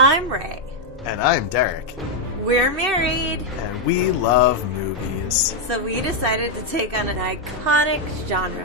I'm Rae. And I'm Derek. We're married. And we love movies. So we decided to take on an iconic genre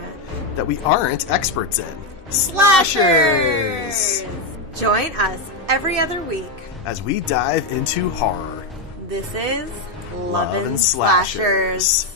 that we aren't experts in. Slashers! Join us every other week as we dive into horror. This is Lovin' Slashers.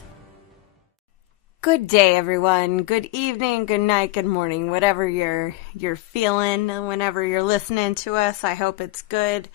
Good day, everyone. Good evening, good night, good morning. Whatever you're feeling, whenever you're listening to us, I hope it's good.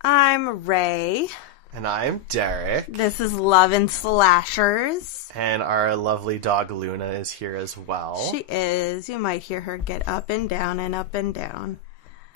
I'm Rae. And I'm Derek. This is Lovin' Slashers. And our lovely dog Luna is here as well. She is. You might hear her get up and down and up and down.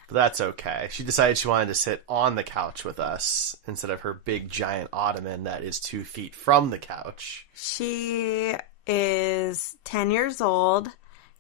But that's okay. She decided she wanted to sit on the couch with us instead of her big giant ottoman that is 2 feet from the couch. She is 10 years old.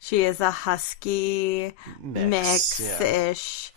She is a husky mix-ish.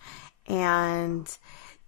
Yeah. And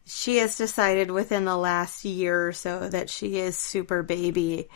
she has decided within the last year or so that she is super baby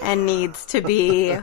and needs to be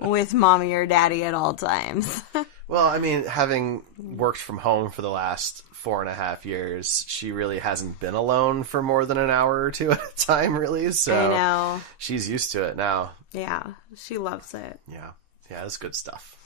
with mommy or daddy at all times. Well, I mean, having worked from home for the last 4.5 years, she really hasn't been alone for more than an hour or two at a time, really. So I know. She's used to it now. Yeah, she loves it. Yeah, that's good stuff.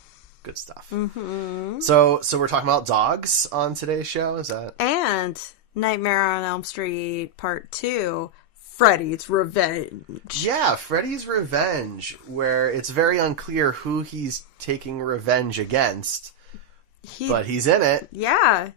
Good stuff. Mm-hmm. So we're talking about dogs on today's show, is that? And Nightmare on Elm Street Part 2, Freddy's Revenge. Yeah, Freddy's Revenge, where it's very unclear who he's taking revenge against, but he's in it. Yeah,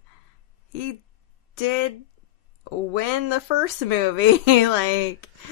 he did win the first movie.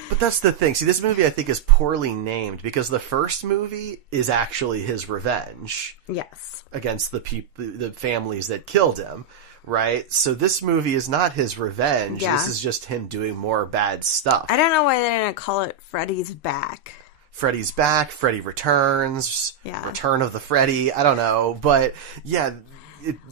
But that's the thing. See, this movie I think is poorly named because the first movie is actually his revenge. Yes. Against the families that killed him. Right? So this movie is not his revenge. Yeah. This is just him doing more bad stuff. I don't know why they didn't call it Freddy's Back. Freddy's Back, Freddy Returns, yeah. Return of the Freddy, I don't know. But yeah,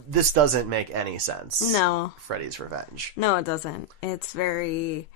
this doesn't make any sense. No. Freddy's Revenge. No, it doesn't. It's very...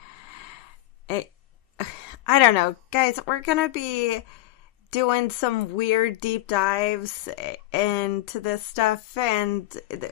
I don't know. Guys, we're going to be doing some weird deep dives into this stuff, and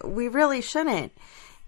we really shouldn't.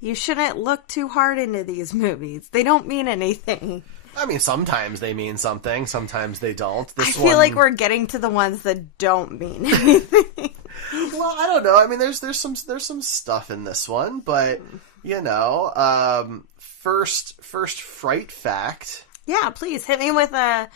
You shouldn't look too hard into these movies. They don't mean anything. I mean, sometimes they mean something, sometimes they don't. I feel like we're getting to the ones that don't mean anything. Well, I don't know. I mean, there's some stuff in this one, but you know, first Fright Fact. Yeah, please hit me with a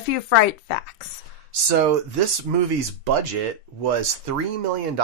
few Fright Facts. So this movie's budget was $3 million,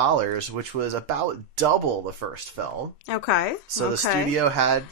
which was about double the first film. Okay. So the studio had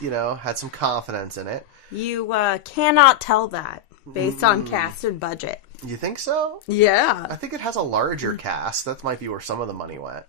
some confidence in it. You cannot tell that based on cast and budget. You think so? Yeah. I think it has a larger cast. That might be where some of the money went.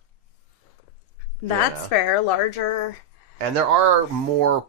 That's fair. Larger. And there are more,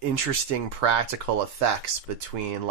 interesting practical effects between,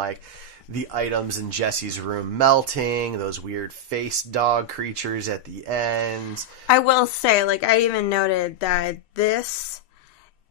the items in Jesse's room melting, those weird face dog creatures at the end. I will say, I even noted that this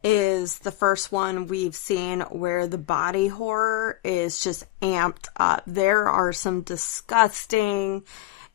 is the first one we've seen where the body horror is just amped up. There are some disgusting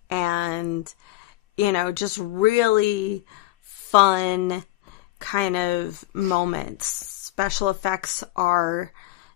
and, just really fun kind of moments. Special effects are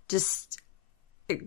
just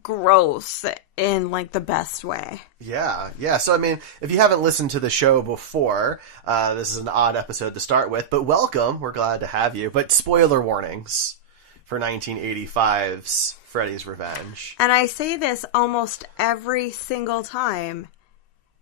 gross in the best way. Yeah. So I mean, if you haven't listened to the show before, this is an odd episode to start with, but welcome. We're glad to have you. But spoiler warnings for 1985's Freddy's Revenge. And I say this almost every single time.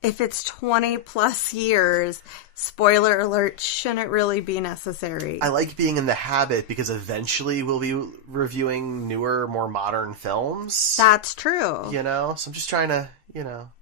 If it's 20 plus years, spoiler alert, shouldn't really be necessary. I like being in the habit because eventually we'll be reviewing newer, more modern films. That's true. So I'm just trying to,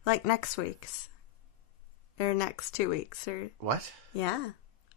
Like next week's. Or next 2 weeks. Or What? Yeah.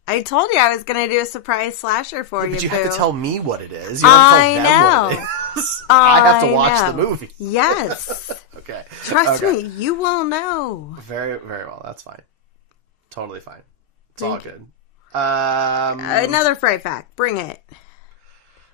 I told you I was going to do a surprise slasher for you, but you Boo. have to tell me what it is. You have to tell them what it is. I have to watch the movie. Yes. Okay. Trust me, you will know. Very, very well. That's fine. Totally fine. It's all good. Another Fright Fact. Bring it.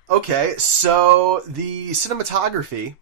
Okay, so the cinematography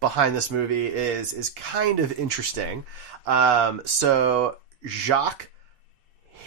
behind this movie is kind of interesting. So Jacques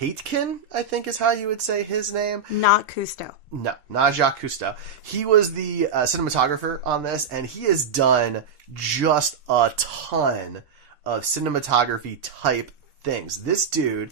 Aitken, I think is how you would say his name. Not Cousteau. No, not Jacques Cousteau. He was the cinematographer on this, and he has done just a ton of cinematography type things. This dude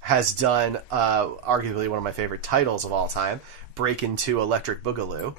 has done arguably one of my favorite titles of all time, Break Into Electric Boogaloo.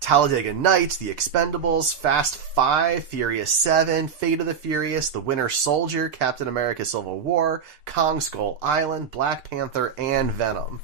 Talladega Nights, The Expendables, Fast 5, Furious 7, Fate of the Furious, The Winter Soldier, Captain America Civil War, Kong Skull Island, Black Panther, and Venom.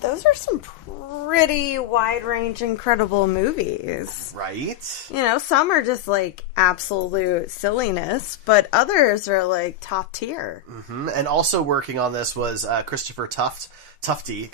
Those are some pretty wide-range, incredible movies. Right? You know, some are just, like, absolute silliness, but others are, like, top tier. Mm-hmm. And also working on this was Christopher Tufty,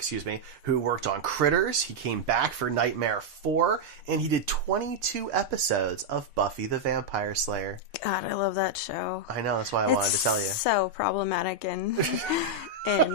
who worked on Critters. He came back for Nightmare 4, and he did 22 episodes of Buffy the Vampire Slayer. God, I love that show. I know, that's why I wanted to tell you. It's so problematic in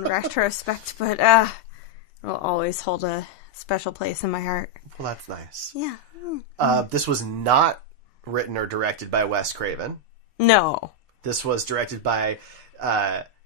retrospect, but it'll always hold a special place in my heart. Well, that's nice. Yeah. This was not written or directed by Wes Craven. No. This was directed by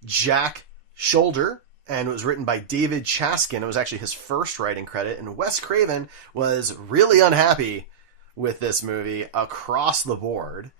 Jack Shoulder, and it was written by David Chaskin. It was actually his first writing credit, and Wes Craven was really unhappy with this movie across the board.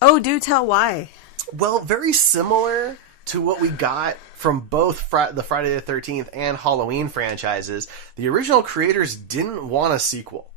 Oh, do tell why. Well, very similar to what we got from both the Friday the 13th and Halloween franchises. The original creators didn't want a sequel.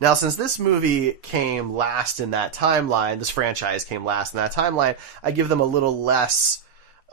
Now, since this movie came last in that timeline, this franchise came last in that timeline, I give them a little less...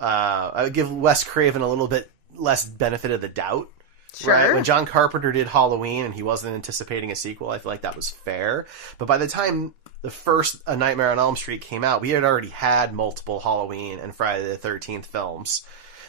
I would give Wes Craven a little bit less benefit of the doubt. Sure. Right? When John Carpenter did Halloween and he wasn't anticipating a sequel, I feel like that was fair. But by the time the first A Nightmare on Elm Street came out, we had already had multiple Halloween and Friday the 13th films.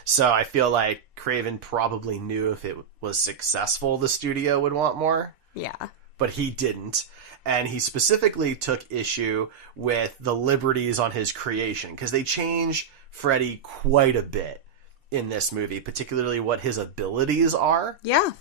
So I feel like Craven probably knew if it was successful, the studio would want more. Yeah. But he didn't. And he specifically took issue with the liberties on his creation, because they change Freddy quite a bit in this movie, particularly what his abilities are. Yeah.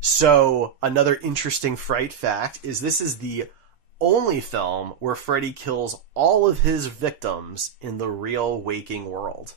So another interesting Fright fact is this is the only film where Freddy kills all of his victims in the real waking world.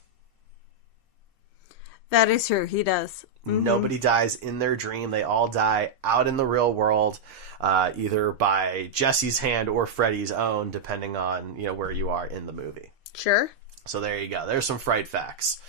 That is true. He does. Mm-hmm. Nobody dies in their dream. They all die out in the real world, either by Jesse's hand or Freddy's own, depending on where you are in the movie. Sure. So there you go. There's some Fright facts.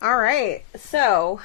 All right. So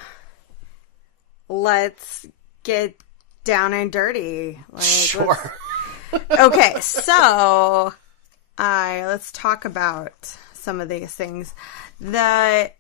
let's get down and dirty. Sure. Okay. So let's talk about some of these things. The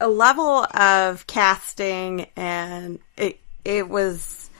level of casting, and it was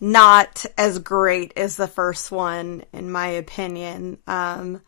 not as great as the first one, in my opinion. None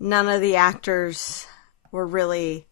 of the actors were really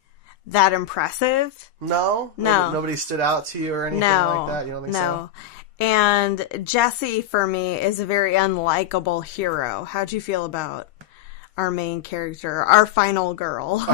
that impressive. No? Nobody stood out to you or anything like that? You don't think so? And Jesse, for me, is a very unlikable hero. How'd you feel about our main character, our final girl?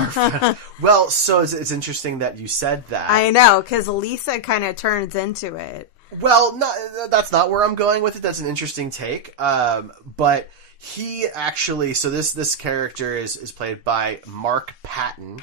Well, so it's interesting that you said that. I know, because Lisa kind of turns into it. Well, no, that's not where I'm going with it. That's an interesting take. But he actually, so this character is played by Mark Patton.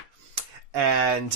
And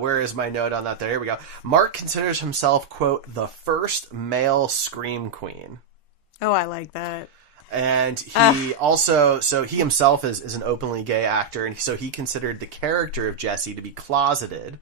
where is my note on that there? Here we go. Mark considers himself, quote, the first male scream queen. Oh, I like that. And he also, so he himself is an openly gay actor, and so he considered the character of Jesse to be closeted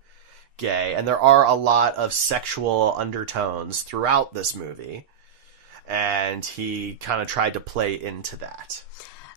gay, and there are a lot of sexual undertones throughout this movie, and he kind of tried to play into that.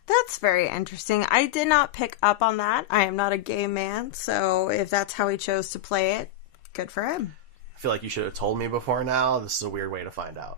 That's very interesting. I did not pick up on that. I am not a gay man, so if that's how he chose to play it, good for him. I feel like you should have told me before now. This is a weird way to find out.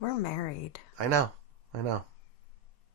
We're married. I know.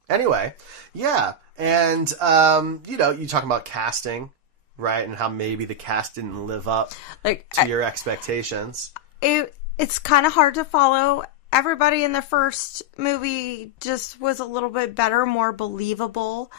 Anyway, yeah. And, you talk about casting, right? And how maybe the cast didn't live up to your expectations. It's kind of hard to follow. Everybody in the first movie just was a little bit better, more believable.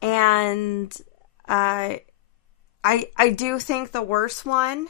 And I do think the worst one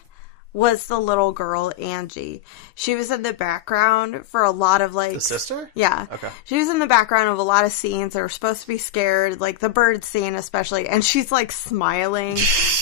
was the little girl, Angie. She was in the background for a lot of, like... The sister? Yeah. Okay. She was in the background of a lot of scenes that were supposed to be scared, like the bird scene especially, and she's, like, smiling.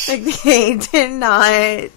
Like, they did not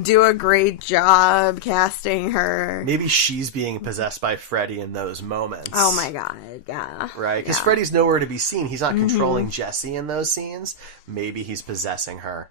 do a great job casting her. Maybe she's being possessed by Freddy in those moments. Oh my god, yeah. Right? Because Freddy's nowhere to be seen. He's not controlling Jessie in those scenes. Maybe he's possessing her.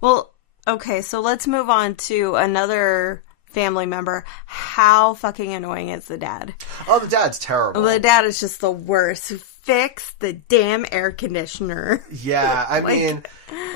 Well... Okay, so let's move on to another family member. How fucking annoying is the dad? Oh, the dad's terrible. The dad is just the worst. Fix the damn air conditioner. Yeah, I mean,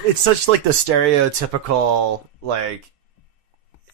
it's such, like, the stereotypical, like,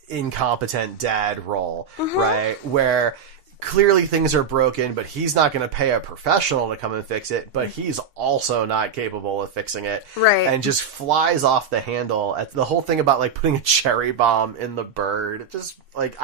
incompetent dad role, right? Where... clearly things are broken, but he's not going to pay a professional to come and fix it, but he's also not capable of fixing it. Right. And just flies off the handle at the whole thing about, like, putting a cherry bomb in the bird. It just, like,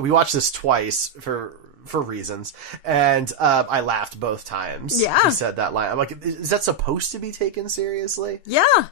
we watched this twice for reasons, and I laughed both times. Yeah. He said that line. I'm like, is that supposed to be taken seriously? Yeah.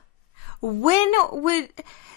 When would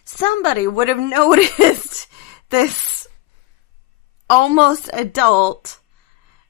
somebody would have noticed this almost adult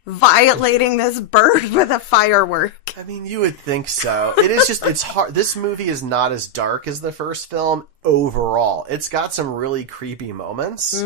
violating this bird with a firework? I mean, you would think so. It is just, it's hard. This movie is not as dark as the first film overall. It's got some really creepy moments,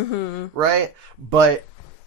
right? But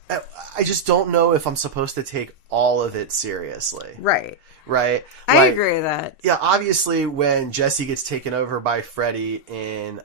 I just don't know if I'm supposed to take all of it seriously. Right. Right? I agree with that. Yeah, obviously when Jesse gets taken over by Freddy in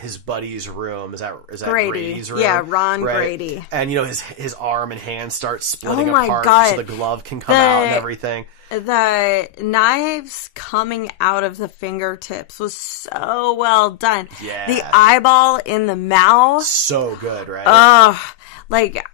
his buddy's room, is that Grady. Grady's room? Yeah, Ron right? Grady. And, you know, his arm and hand start splitting my apart God. so the glove can come out and everything. The knives coming out of the fingertips was so well done. Yeah. The eyeball in the mouth. So good, right? Like,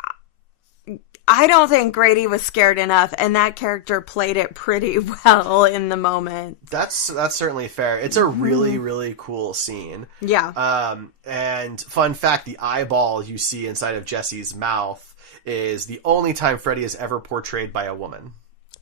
I don't think Grady was scared enough, and that character played it pretty well in the moment. That's certainly fair. It's a really, really cool scene. Yeah. And fun fact, the eyeball you see inside of Jesse's mouth is the only time Freddy is ever portrayed by a woman.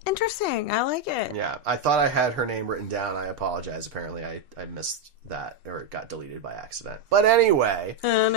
Interesting. I like it. Yeah. I thought I had her name written down. I apologize. Apparently I missed that, or it got deleted by accident. But anyway. Yeah,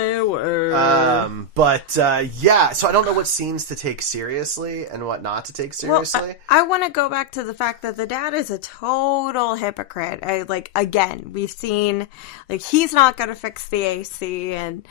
so I don't know what scenes to take seriously and what not to take seriously. Well, I want to go back to the fact that the dad is a total hypocrite. Again, we've seen, like, he's not going to fix the AC, and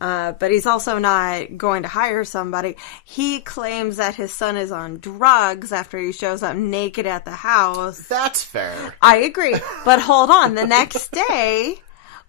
but he's also not going to hire somebody. He claims that his son is on drugs after he shows up naked at the house. That's fair. I agree. But hold on. The next day,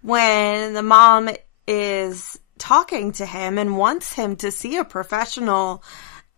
when the mom is talking to him and wants him to see a professional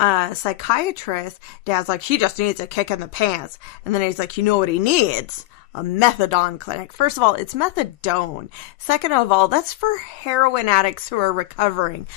psychiatrist, Dad's like, he just needs a kick in the pants. And then he's like, you know what he needs? A methadone clinic. First of all, it's methadone. Second of all, that's for heroin addicts who are recovering.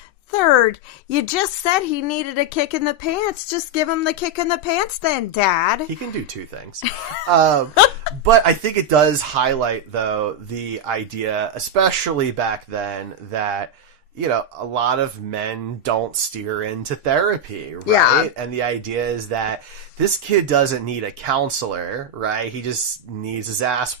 Third, you just said he needed a kick in the pants. Just give him the kick in the pants then, Dad. He can do two things. But I think it does highlight, though, the idea, especially back then, that, you know, a lot of men don't steer into therapy, right? Yeah. And the idea is that this kid doesn't need a counselor, right? He just needs his ass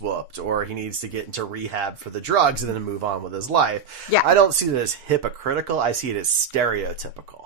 whooped, or he needs to get into rehab for the drugs and then move on with his life. Yeah. I don't see it as hypocritical. I see it as stereotypical.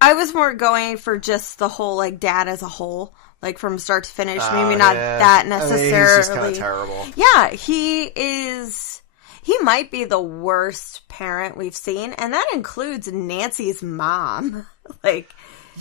I was more going for just the whole, like, dad as a whole. Like, from start to finish. Maybe not that necessarily. I mean, he's just kind of terrible. Yeah, he is... He might be the worst parent we've seen, and that includes Nancy's mom.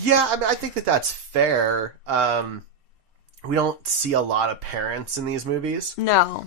Yeah, I mean, I think that that's fair. We don't see a lot of parents in these movies. No.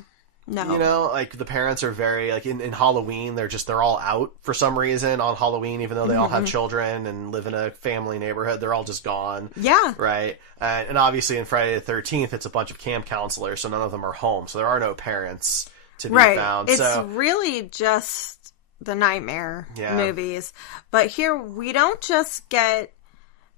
You know, like, the parents are very, like, in Halloween, they're all out for some reason on Halloween, even though they all have children and live in a family neighborhood. They're all just gone. Yeah. Right? And obviously in Friday the 13th, it's a bunch of camp counselors, so none of them are home. So there are no parents to be found. It's really just the Nightmare movies. But here, we don't just get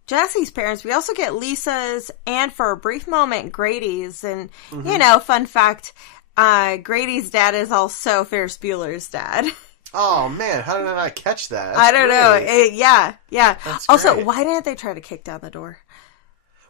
Jesse's parents, we also get Lisa's, and for a brief moment, Grady's. And, you know, fun fact, Grady's dad is also Ferris Bueller's dad. Oh, man, how did I not catch that? I don't know. Yeah. That's also, great. why didn't they try to kick down the door?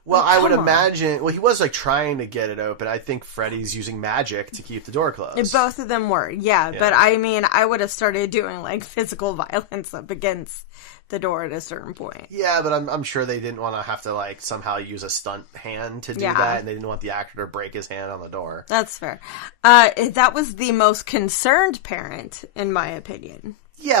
Well, Oh, I would come on. imagine... Well, he was, like, trying to get it open. I think Freddy's using magic to keep the door closed. Both of them were, yeah. But I mean, I would have started doing, like, physical violence up against the door at a certain point. Yeah, but I'm sure they didn't want to have to, like, somehow use a stunt hand to do Yeah. that, and they didn't want the actor to break his hand on the door. That's fair. That was the most concerned parent, in my opinion. Yeah,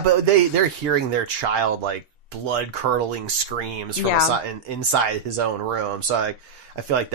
but they're hearing their child, like, blood-curdling screams from inside his own room, so, like, I feel like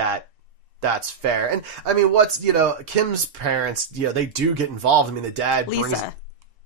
that's fair. And, I mean, Kim's parents, they do get involved. I mean, the dad Lisa. brings...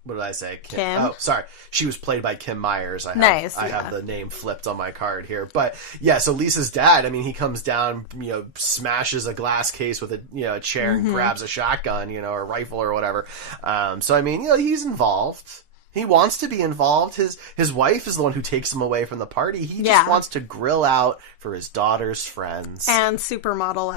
What did I say? Kim. Oh, sorry. She was played by Kim Myers. I have the name flipped on my card here. But, yeah, so Lisa's dad, I mean, he comes down, smashes a glass case with a chair and grabs a shotgun, or a rifle or whatever. So, I mean, he's involved. He wants to be involved. His wife is the one who takes him away from the party. He just wants to grill out for his daughter's friends. And supermodel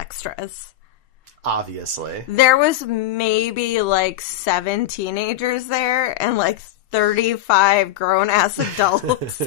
extras. Obviously. There was maybe, like, 7 teenagers there and, like, 35 grown-ass adults.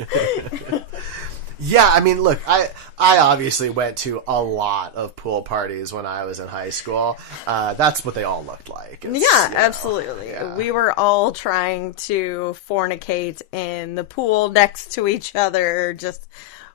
Yeah, I mean, look, I obviously went to a lot of pool parties when I was in high school. That's what they all looked like. Absolutely. Yeah. We were all trying to fornicate in the pool next to each other, just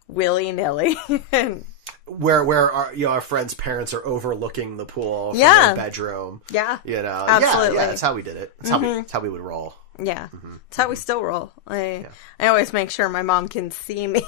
willy-nilly. Where our friends' parents are overlooking the pool from their bedroom. Yeah. Absolutely. Yeah, that's how we did it. That's how we would roll. Yeah. That's how we still roll. I always make sure my mom can see me.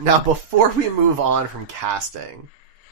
Now, before we move on from casting,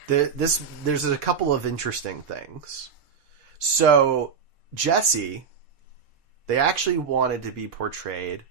there's a couple of interesting things. So, Jesse, they actually wanted to be portrayed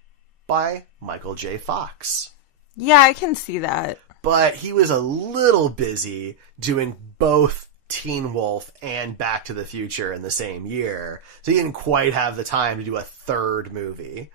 by Michael J. Fox. Yeah, I can see that. But he was a little busy doing both Teen Wolf and Back to the Future in the same year. So he didn't quite have the time to do a third movie.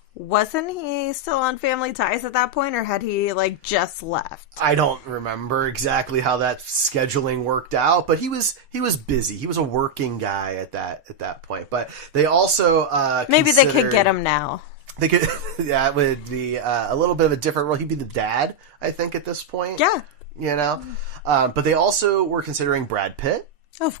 Wasn't he still on Family Ties at that point, or had he, like, just left? I don't remember exactly how that scheduling worked out, but he was busy. He was a working guy at that point. But they also maybe they could get him now. They could, yeah, it would be a little bit of a different role. He'd be the dad, I think, at this point. Yeah. But they also were considering Brad Pitt. Of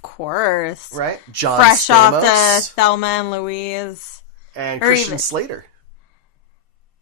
course. Right? John Fresh Stamos. off the Thelma and Louise. And Christian Slater.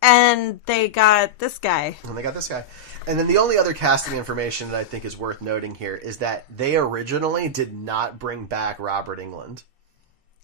And they got this guy. And then the only other casting information that I think is worth noting here is that they originally did not bring back Robert Englund.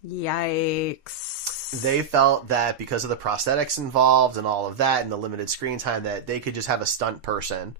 Yikes. They felt that because of the prosthetics involved and all of that and the limited screen time, that they could just have a stunt person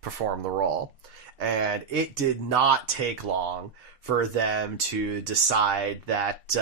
perform the role. And it did not take long for them to decide that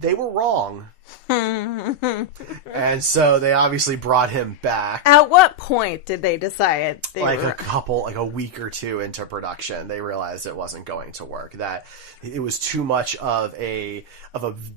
they were wrong. And so they obviously brought him back. At what point did they decide a week or two into production, they realized it wasn't going to work, that it was too much of a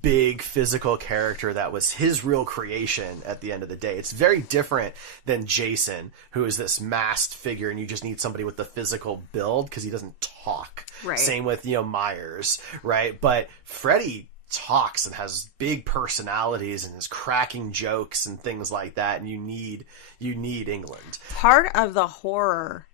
big physical character that was his real creation at the end of the day. It's very different than Jason, who is this masked figure and you just need somebody with the physical build because he doesn't talk. Right. Same with Myers, right? But Freddy talks and has big personalities and is cracking jokes and things like that, and you need Englund. Part of the horror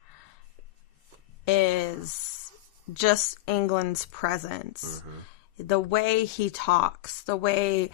is just Englund's presence. The way he talks, the way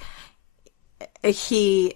he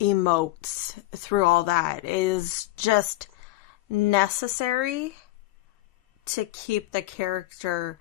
emotes through all that is just necessary to keep the character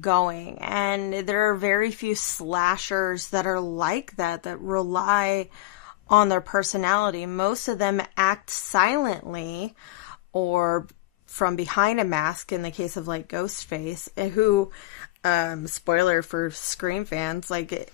going. And there are very few slashers that are like that rely on their personality. Most of them act silently or from behind a mask, in the case of like Ghostface, who spoiler for Scream fans, like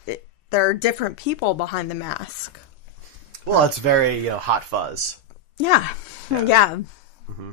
there are different people behind the mask. Well, it's very Hot Fuzz. Yeah. Mm-hmm.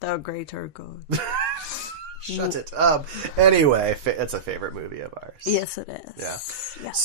The Greater Good. Shut it up. Anyway, it's a favorite movie of ours. Yes, it is. Yeah. Yes.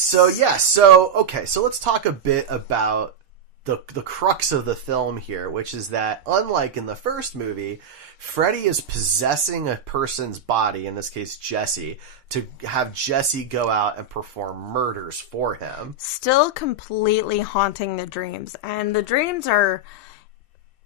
So let's talk a bit about the crux of the film here, which is that unlike in the first movie, Freddy is possessing a person's body, in this case Jesse, to have Jesse go out and perform murders for him. Still completely haunting the dreams. And the dreams are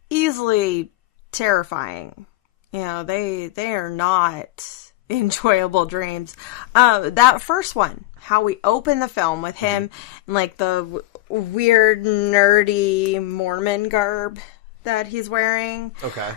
easily terrifying. You know, they are not enjoyable dreams. That first one, how we open the film with him in like the weird nerdy Mormon garb that he's wearing. Okay.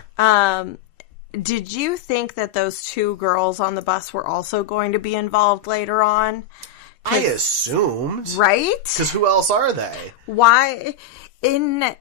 Did you think that those two girls on the bus were also going to be involved later on? I assumed. Right? Because who else are they? Why? In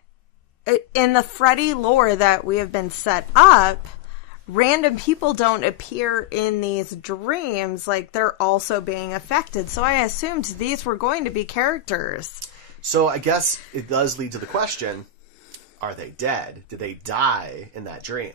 the Freddy lore that we have been set up, random people don't appear in these dreams like they're also being affected. So I assumed these were going to be characters. So I guess it does lead to the question, are they dead? Did they die in that dream?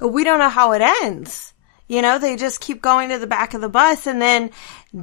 We don't know how it ends. You know, they just keep going to the back of the bus and then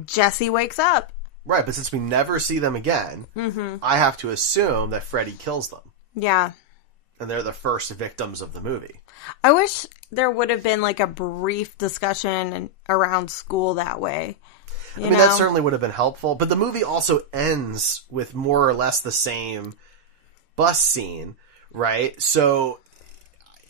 Jesse wakes up. Right, but since we never see them again, I have to assume that Freddy kills them. Yeah. And they're the first victims of the movie. I wish there would have been like a brief discussion around school that way. I mean, that certainly would have been helpful. But the movie also ends with more or less the same bus scene, right? So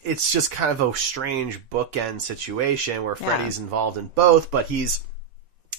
it's just kind of a strange bookend situation where Freddy's involved in both, but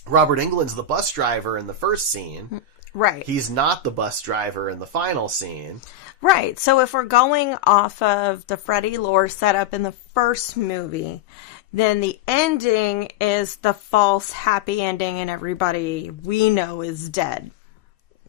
Robert Englund's the bus driver in the first scene. Right. He's not the bus driver in the final scene. Right. So if we're going off of the Freddy lore set up in the first movie, then the ending is the false happy ending and everybody we know is dead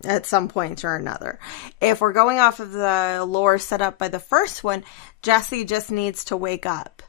at some point or another. If we're going off of the lore set up by the first one, Jesse just needs to wake up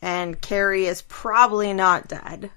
and Carrie is probably not dead.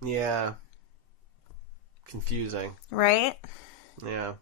Yeah. Confusing. Right? Yeah.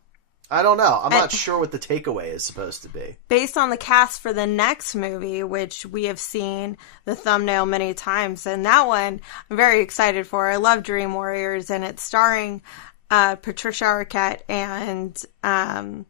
I don't know. I'm not sure what the takeaway is supposed to be. Based on the cast for the next movie, which we have seen the thumbnail many times, and that one I'm very excited for. I love Dream Warriors, and it's starring Patricia Arquette and Lawrence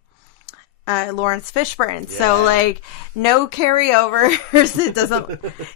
Fishburne. Yeah. So, like, no carryovers. It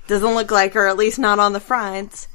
doesn't look like, or at least not on the front.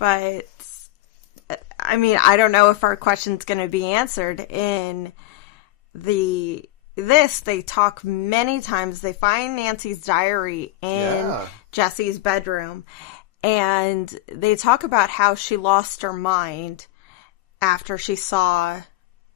But, I mean, I don't know if our question's going to be answered in they talk many times. They find Nancy's diary in Jesse's bedroom, and they talk about how she lost her mind after she saw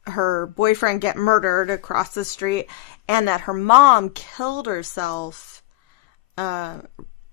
her boyfriend get murdered across the street, and that her mom killed herself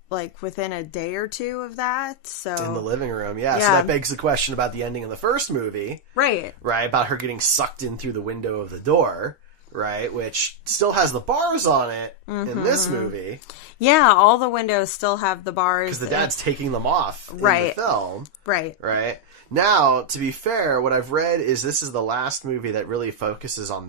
like within a day or two of that. So in the living room, yeah. So that begs the question about the ending of the first movie. Right, about her getting sucked in through the window of the door, right, which still has the bars on it in this movie. Yeah, all the windows still have the bars. Because the dad's taking them off in the film. Right. Now, to be fair, what I've read is this is the last movie that really focuses on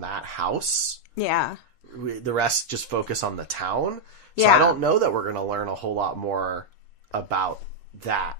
that house. Yeah. The rest just focus on the town. So yeah. I don't know that we're going to learn a whole lot more about that.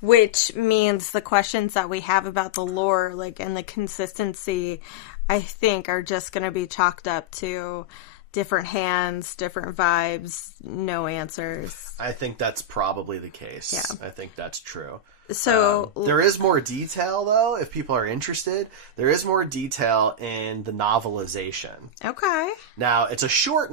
Which means the questions that we have about the lore, like, and the consistency, I think, are just going to be chalked up to different hands, different vibes, no answers. I think that's probably the case. Yeah. I think that's true. So there is more detail, though, if people are interested. There is more detail in the novelization. Okay. Now, it's a short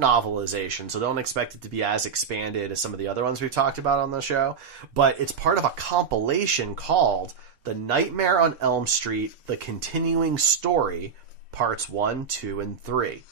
novelization, so don't expect it to be as expanded as some of the other ones we've talked about on the show. But it's part of a compilation called The Nightmare on Elm Street, The Continuing Story, Parts 1, 2, and 3.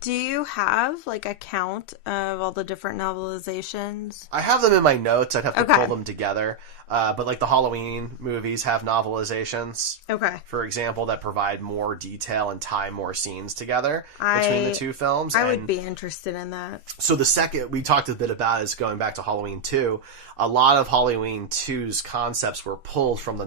Do you have, like, a count of all the different novelizations? I have them in my notes. I'd have to pull them together. But, like, the Halloween movies have novelizations. Okay. For example, that provide more detail and tie more scenes together between the two films. I would be interested in that. So the second we talked a bit about is going back to Halloween 2. A lot of Halloween 2's concepts were pulled from the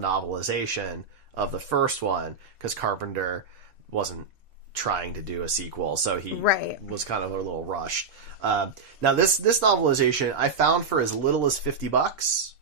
novelization of the first one because Carpenter wasn't trying to do a sequel, so he was kind of a little rushed. Now this novelization I found for as little as $50,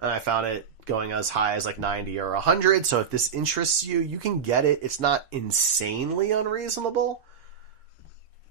and I found it going as high as like 90 or 100. So if this interests you, you can get it. It's not insanely unreasonable.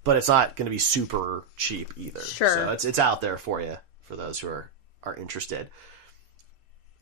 but it's not going to be super cheap either. Sure. So it's out there for you, for those who are interested.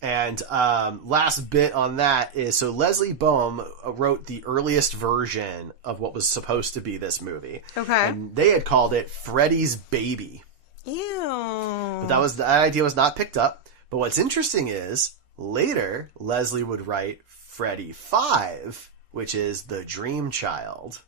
And last bit on that is, so Leslie Boehm wrote the earliest version of what was supposed to be this movie. Okay. And they had called it Freddy's Baby. Ew. But that idea was not picked up. But what's interesting is, later, Leslie would write Freddy 5, which is The Dream Child.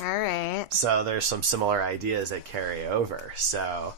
All right. So there's some similar ideas that carry over. So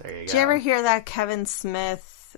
there you go. Did you ever hear that Kevin Smith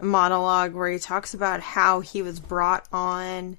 monologue where he talks about how he was brought on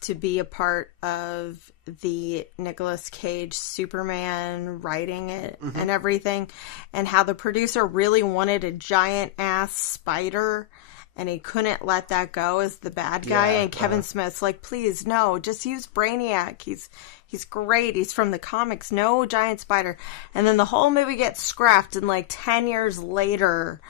to be a part of the Nicolas Cage Superman, writing it and everything, and how the producer really wanted a giant ass spider and he couldn't let that go as the bad guy, and Kevin Smith's like, please, no, just use Brainiac, he's great, he's from the comics, no giant spider. And then the whole movie gets scrapped, and like 10 years later,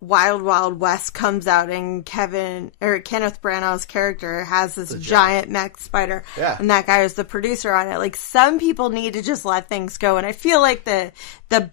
Wild Wild West comes out, and Kenneth Branagh's character has this giant mech spider, and that guy was the producer on it. Like, some people need to just let things go, and I feel like the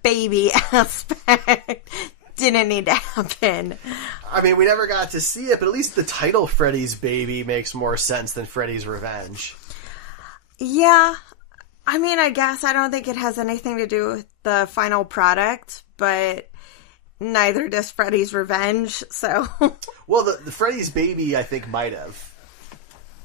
baby aspect didn't need to happen. I mean, we never got to see it, but at least the title Freddy's Baby makes more sense than Freddy's Revenge. Yeah. I mean, I guess I don't think it has anything to do with the final product, but neither does Freddy's Revenge, so... Well, the Freddy's Baby, I think, might have.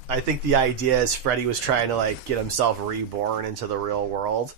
I think the idea is Freddy was trying to, like, get himself reborn into the real world.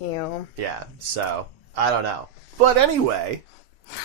Ew. Yeah, so, I don't know. But anyway...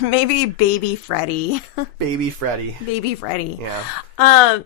Maybe Baby Freddy. Baby Freddy. Baby Freddy. Yeah. I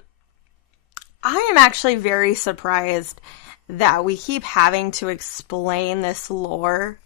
am actually very surprised that we keep having to explain this lore.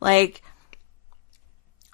Like,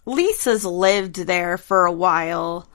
Lisa's lived there for a while,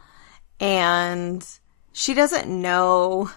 and she doesn't know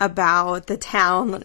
about the town.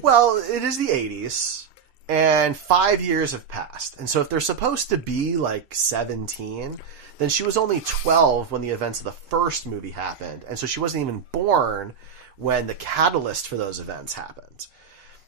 Well, it is the 80s, and 5 years have passed. And so if they're supposed to be, like, 17, then she was only 12 when the events of the first movie happened. And so she wasn't even born when the catalyst for those events happened.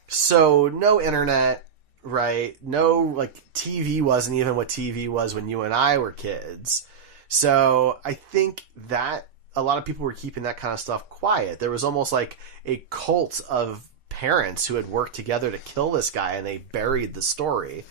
So no internet, right? No, like, TV wasn't even what TV was when you and I were kids. So I think that a lot of people were keeping that kind of stuff quiet. There was almost like a cult of parents who had worked together to kill this guy, and they buried the story.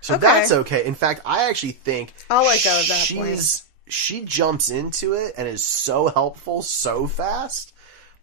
So that's okay. In fact, I actually think I'll let go of that point. She jumps into it and is so helpful so fast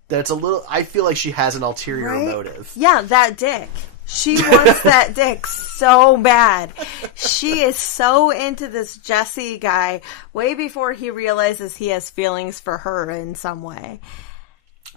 that it's a little... I feel like she has an ulterior motive. Yeah, that dick. She wants that dick so bad. She is so into this Jesse guy way before he realizes he has feelings for her in some way.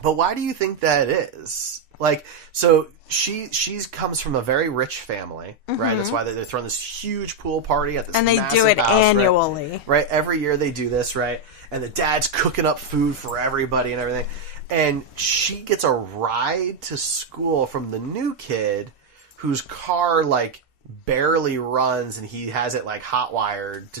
But why do you think that is? Like, so she's comes from a very rich family, right? That's why they're throwing this huge pool party at this and they massive do it house, annually. Right? Every year they do this, right? And the dad's cooking up food for everybody and everything. And she gets a ride to school from the new kid whose car, like, barely runs, and he has it, like, hot-wired to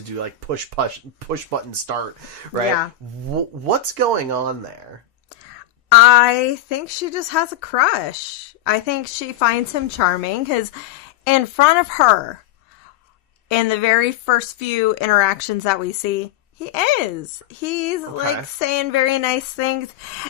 do, like, push button start, right? Yeah. What's going on there? I think she just has a crush. I think she finds him charming, because in front of her, in the very first few interactions that we see, he is. He's, like, saying very nice things.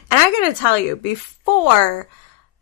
And I gotta tell you, before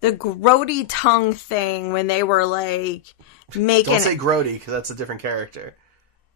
the grody tongue thing, when they were, like, making... Don't say Grody, because that's a different character.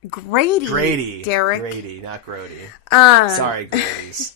Grady. Derreck. Grady, not Grody. Sorry, Gradies.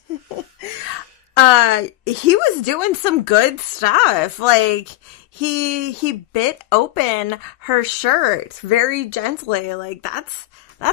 He was doing some good stuff. Like, he bit open her shirt very gently. Like, that's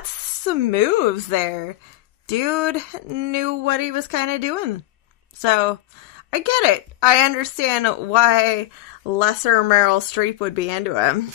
some moves there. Dude knew what he was kind of doing. So, I get it. I understand why lesser Meryl Streep would be into him.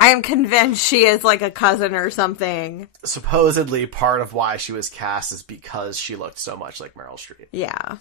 I am convinced she is like a cousin or something. Supposedly, part of why she was cast is because she looked so much like Meryl Streep. Yeah,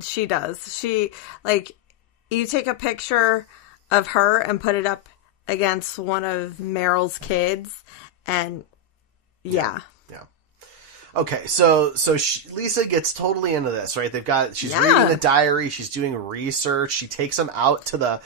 she does. She, like, you take a picture of her and put it up against one of Meryl's kids, and yeah. Okay, so Lisa gets totally into this, right? She's reading the diary, she's doing research, she takes him out to the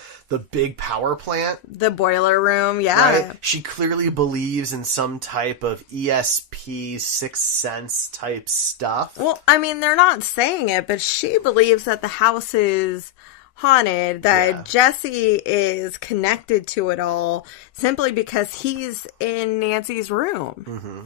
big power plant. The boiler room, Right? She clearly believes in some type of ESP, Sixth Sense type stuff. Well, I mean, they're not saying it, but she believes that the house is haunted, that Jesse is connected to it all simply because he's in Nancy's room. Mm-hmm.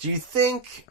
Do you think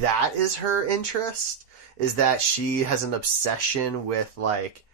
that is her interest? Is that she has an obsession with, like,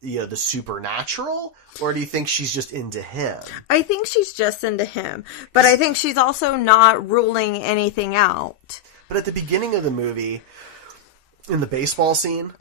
you know, the supernatural? Or do you think she's just into him? I think she's just into him. But I think she's also not ruling anything out. But at the beginning of the movie, in the baseball scene,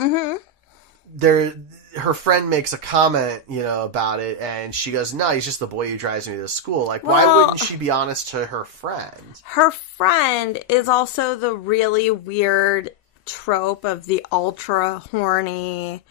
her friend makes a comment, you know, about it, and she goes, "No, he's just the boy who drives me to school." Like, why wouldn't she be honest to her friend? Her friend is also the really weird trope of the ultra horny,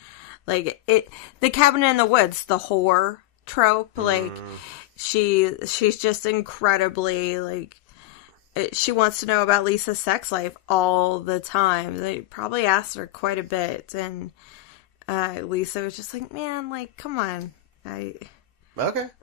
like the cabin in the woods, the whore trope. Like, she's just incredibly, like, she wants to know about Lisa's sex life all the time. They probably asked her quite a bit, and Lisa was just like, "Man, like, come on,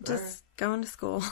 just going to school."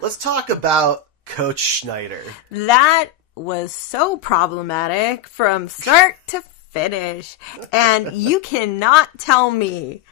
Let's talk about Coach Schneider. That was so problematic from start to finish, and you cannot tell me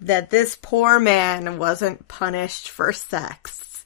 that this poor man wasn't punished for sex.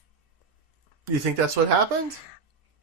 You think that's what happened?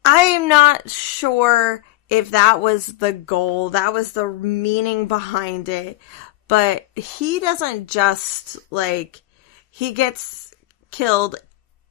I am not sure if that was the goal, that was the meaning behind it, but he doesn't just, like, he gets killed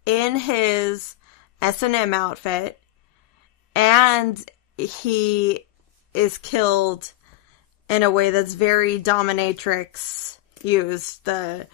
in his S&M outfit, and he is killed in a way that's very dominatrix used. There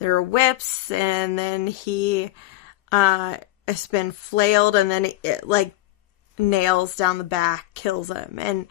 are whips, and then he has been flailed, and then it, like, nails down the back, kills him. And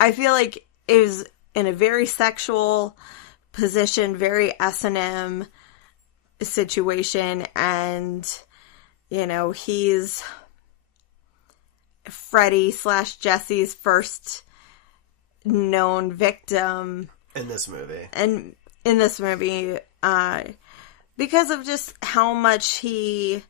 I feel like it was in a very sexual position, very S&M situation, and, you know, he's Freddy / Jesse's first known victim in this movie. And in this movie, because of just how much he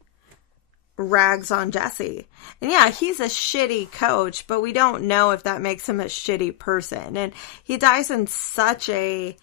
rags on Jesse. And yeah, he's a shitty coach, but we don't know if that makes him a shitty person. And he dies in such a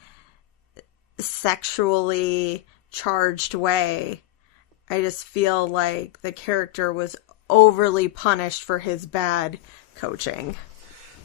sexually charged way. I just feel like the character was overly punished for his bad coaching.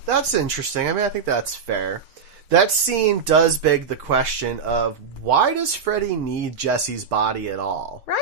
That's interesting. I mean, I think that's fair. That scene does beg the question of, why does Freddy need Jesse's body at all? Right?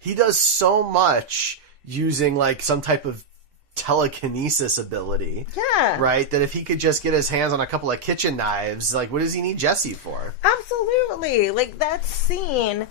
He does so much using, like, some type of telekinesis ability. Yeah. Right? That if he could just get his hands on a couple of kitchen knives, like, what does he need Jesse for? Absolutely. Like, that scene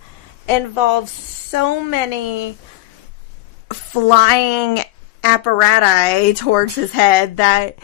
involves so many flying apparatus towards his head that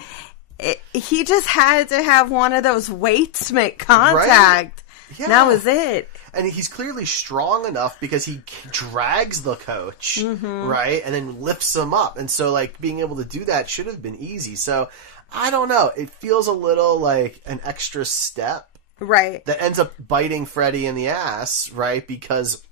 he just had to have one of those weights make contact. Right? Yeah. That was it. And he's clearly strong enough because he drags the coach, right? And then lifts him up. And so, like, being able to do that should have been easy. So, I don't know. It feels a little like an extra step. Right. That ends up biting Freddy in the ass, right? Because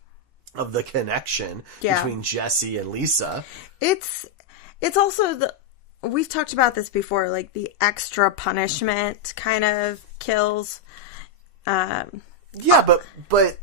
of the connection between Jesse and Lisa. It's also we've talked about this before, like the extra punishment kind of kills. Yeah, but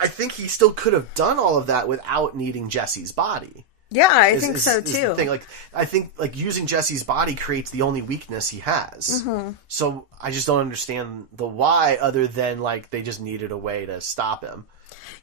I think he still could have done all of that without needing Jesse's body. Yeah, I think so too. Is the thing. Like, I think, like, using Jesse's body creates the only weakness he has. So I just don't understand the why, other than, like, they just needed a way to stop him.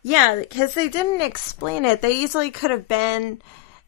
Yeah, because they didn't explain it. They easily could have been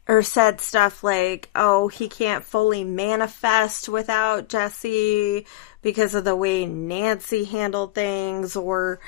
or said stuff like, "Oh, he can't fully manifest without Jesse because of the way Nancy handled things," or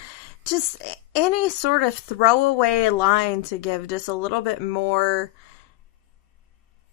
just any sort of throwaway line to give just a little bit more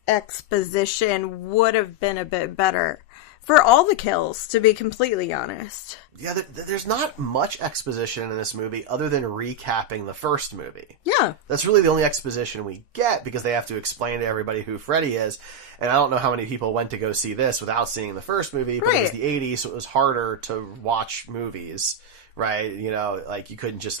exposition would have been a bit better for all the kills, to be completely honest. Yeah, there's not much exposition in this movie other than recapping the first movie. Yeah. That's really the only exposition we get, because they have to explain to everybody who Freddy is. And I don't know how many people went to go see this without seeing the first movie, but it was the 80s, so it was harder to watch movies, right? You know, like, you couldn't just,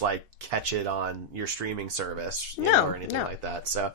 like, catch it on your streaming service or anything like that. So,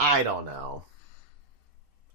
I don't know.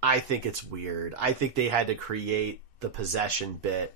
I think it's weird. I think they had to create the possession bit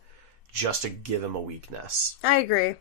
just to give him a weakness. I agree.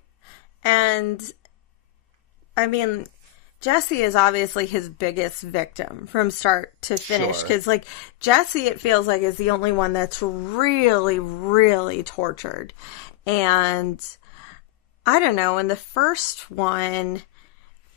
And, I mean, Jesse is obviously his biggest victim from start to finish. Because, like, Jesse, it feels like, is the only one that's really, really tortured. And, I don't know, in the first one,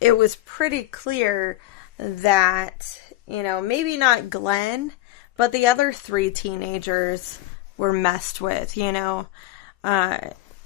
it was pretty clear that, you know, maybe not Glenn, but the other 3 teenagers were messed with, you know.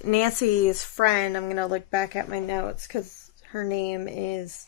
Nancy's friend, I'm going to look back at my notes because her name is...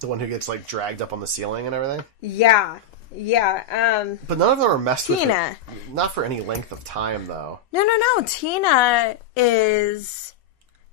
The one who gets, like, dragged up on the ceiling and everything? Yeah. But none of them are messed with. Tina. Not for any length of time, though. No. Tina is...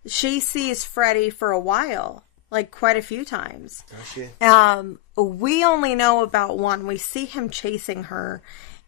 She sees Freddy for a while. Like, quite a few times. Does she? We only know about one. We see him chasing her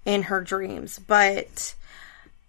in her dreams. But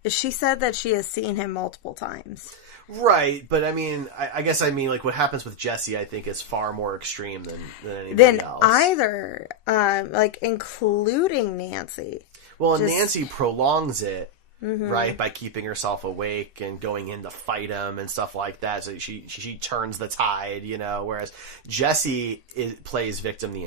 she said that she has seen him multiple times. Right, but I mean, I guess I mean, like, what happens with Jesse, I think, is far more extreme than anybody else. Either, like, including Nancy. Well, and Nancy prolongs it, right, by keeping herself awake and going in to fight him and stuff like that. So she turns the tide, you know, whereas Jesse plays victim the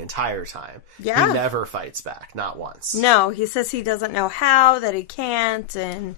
entire time. Yeah. He never fights back, not once. No, he says he doesn't know how, that he can't, and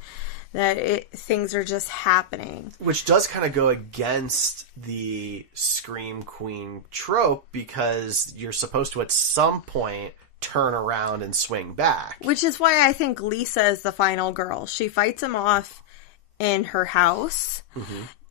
that things are just happening. Which does kind of go against the Scream Queen trope, because you're supposed to, at some point, turn around and swing back. Which is why I think Lisa is the final girl. She fights him off in her house,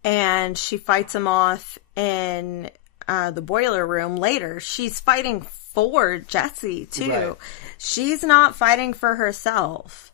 and she fights him off in the boiler room later. She's fighting for Jesse, too. Right. She's not fighting for herself.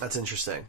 That's interesting.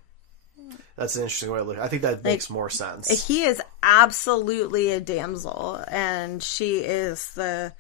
That's an interesting way to look. I think that makes more sense. He is absolutely a damsel, and she is the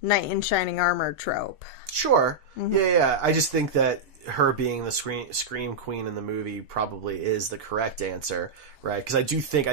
knight in shining armor trope. Sure. Yeah. I just think that her being the scream queen in the movie probably is the correct answer, right? Because I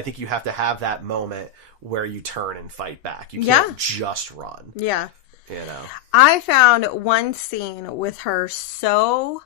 think you have to have that moment where you turn and fight back. You can't just run. Yeah. You know? I found one scene with her so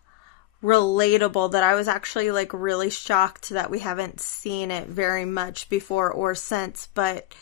relatable that I was actually, like, really shocked that we haven't seen it very much before or since. But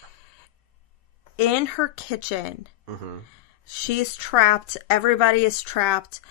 in her kitchen, she's trapped. Everybody is trapped.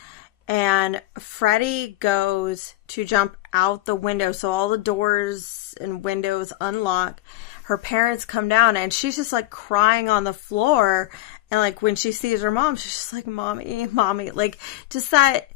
And Freddy goes to jump out the window. So all the doors and windows unlock. Her parents come down and she's just, like, crying on the floor. And, like, when she sees her mom, she's just like, mommy. Like, just that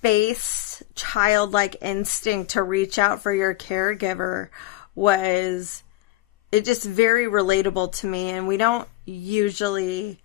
base childlike instinct to reach out for your caregiver was just very relatable to me. And we don't usually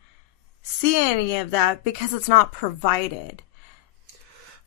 see any of that because it's not provided.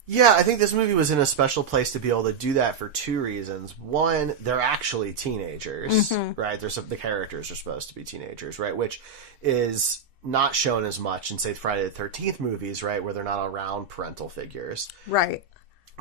Yeah, I think this movie was in a special place to be able to do that for 2 reasons. One, they're actually teenagers, right? The characters are supposed to be teenagers, right? Which is not shown as much in, say, Friday the 13th movies, right? Where they're not around parental figures. Right.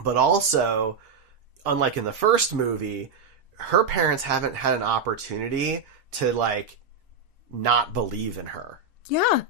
But also, unlike in the first movie, her parents haven't had an opportunity to, like, not believe in her. Yeah.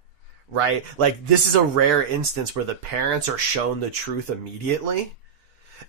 Right? Like, this is a rare instance where the parents are shown the truth immediately,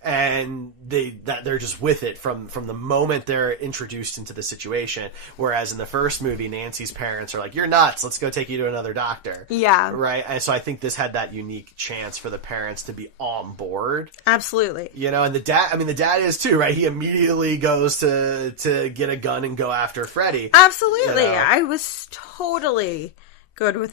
and they're just with it from the moment they're introduced into the situation. Whereas in the first movie, Nancy's parents are like, "You're nuts, let's go take you to another doctor." Yeah. Right? And so I think this had that unique chance for the parents to be on board. Absolutely. You know, and the dad is too, right? He immediately goes to get a gun and go after Freddy. Absolutely. You know? I was totally good with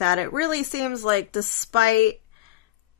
that. It really seems like, despite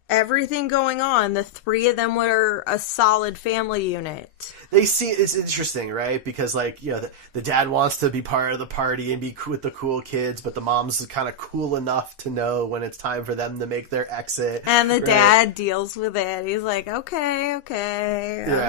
everything going on, the three of them were a solid family unit. It's interesting, right? Because, like, you know, the dad wants to be part of the party and be with the cool kids, but the mom's kind of cool enough to know when it's time for them to make their exit. And the right? dad deals with it. He's like, okay, I'm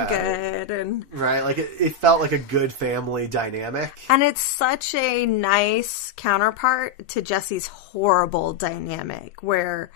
good. And right, like, it felt like a good family dynamic. And it's such a nice counterpart to Jesse's horrible dynamic, where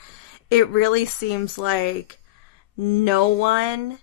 it really seems like no one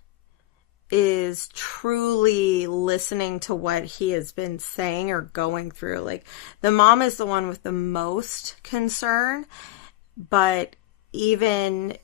is truly listening to what he has been saying or going through. Like, the mom is the one with the most concern, but even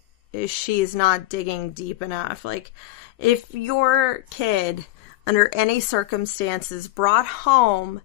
she's not digging deep enough. Like, if your kid, under any circumstances, brought home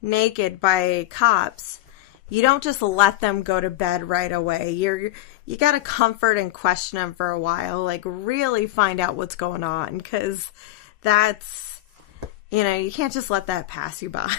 naked by cops, you don't just let them go to bed right away. You got to comfort and question them for a while. Like, really find out what's going on. Because that's, you know, you can't just let that pass you by.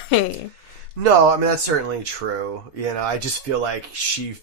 No, I mean, that's certainly true. You know, I just feel like she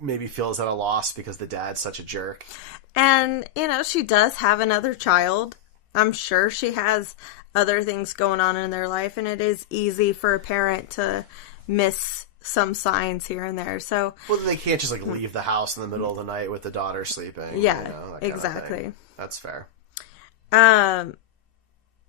maybe feels at a loss because the dad's such a jerk. And, you know, she does have another child. I'm sure she has other things going on in their life. And it is easy for a parent to miss some signs here and there. So, well, they can't just like leave the house in the middle of the night with the daughter sleeping. Yeah, you know, exactly. That's fair.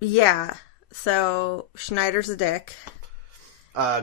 Yeah. So Schneider's a dick.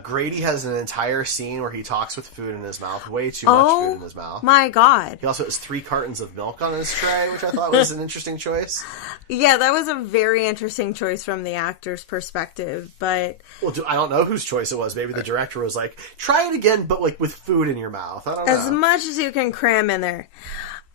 Grady has an entire scene where he talks with food in his mouth. Way too much food in his mouth. My God. He also has 3 cartons of milk on his tray, which I thought was an interesting choice. Yeah, that was a very interesting choice from the actor's perspective, but... Well, I don't know whose choice it was. Maybe the director was like, try it again, but like with food in your mouth. I don't know. As much as you can cram in there.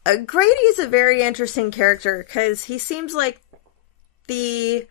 Grady's a very interesting character, because he seems like the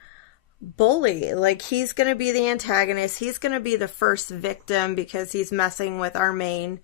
bully. Like, he's going to be the antagonist. He's going to be the first victim because he's messing with our main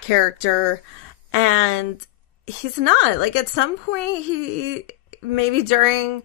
character. And he's not. Like, at some point, he maybe during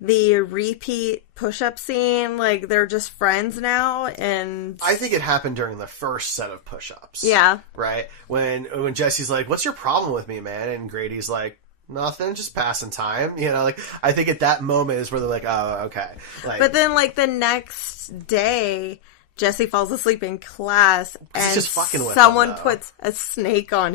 the repeat push-up scene, like, they're just friends now. And I think it happened during the first set of push-ups. Yeah. Right? When Jesse's like, what's your problem with me, man? And Grady's like, nothing, just passing time. You know, like, I think at that moment is where they're like, oh, okay. Like, but then, like, the next day, Jesse falls asleep in class, and just fucking with someone him, puts a snake on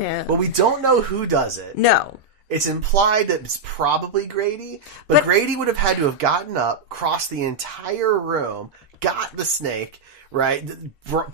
him. But we don't know who does it. No. It's implied that it's probably Grady, but Grady would have had to have gotten up, crossed the entire room, got the snake, right,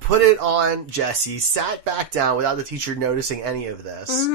put it on Jesse, sat back down without the teacher noticing any of this,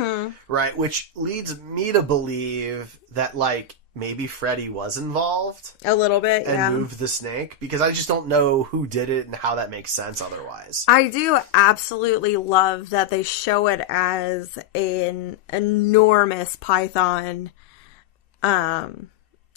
right, which leads me to believe that, like, maybe Freddy was involved. A little bit, and moved the snake, because I just don't know who did it and how that makes sense otherwise. I do absolutely love that they show it as an enormous python,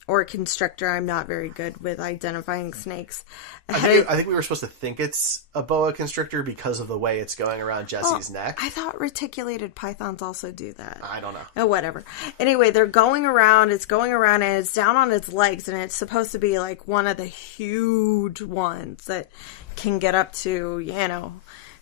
or constrictor. I'm not very good with identifying snakes. I think we were supposed to think it's a boa constrictor because of the way it's going around Jesse's neck. I thought reticulated pythons also do that. I don't know. Oh, whatever. Anyway, they're going around, and it's down on its legs, and it's supposed to be like one of the huge ones that can get up to,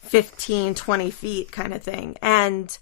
15, 20 feet kind of thing. And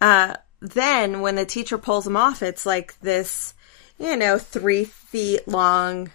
then when the teacher pulls him off, it's like this, 3 feet long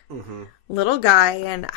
little guy. And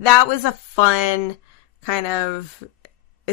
that was a fun kind of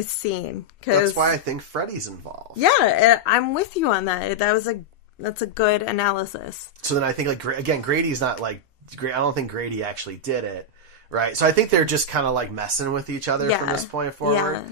scene. That's why I think Freddy's involved. Yeah, I'm with you on that. That's a good analysis. So then I think, like, again, Grady's not like, I don't think Grady actually did it, right? So I think they're just kind of like messing with each other from this point forward,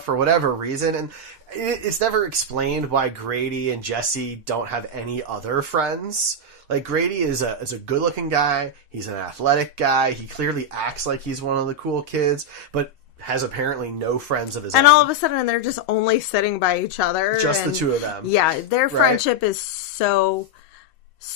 for whatever reason. And it's never explained why Grady and Jesse don't have any other friends. Like, Grady is a good-looking guy. He's an athletic guy. He clearly acts like he's one of the cool kids, but has apparently no friends of his own. And all of a sudden, they're just only sitting by each other. Just the two of them. Yeah, their friendship is so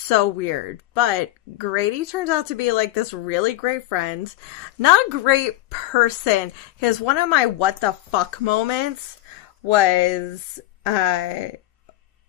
weird. But Grady turns out to be, like, this really great friend. Not a great person. Because one of my what the fuck moments was...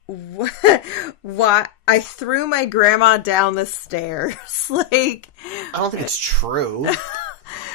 Why I threw my grandma down the stairs. Like, I don't think it's true.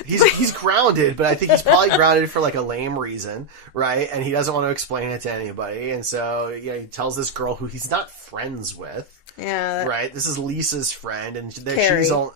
he's grounded, but I think he's probably grounded for like a lame reason, right? And he doesn't want to explain it to anybody, and so he tells this girl who he's not friends with. Yeah. Right. This is Lisa's friend, and Carrie. she's only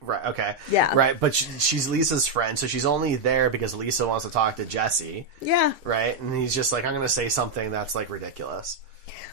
right. Okay. Yeah. Right, but she's Lisa's friend, so she's only there because Lisa wants to talk to Jesse. Yeah. Right, and he's just like, I'm going to say something that's like ridiculous.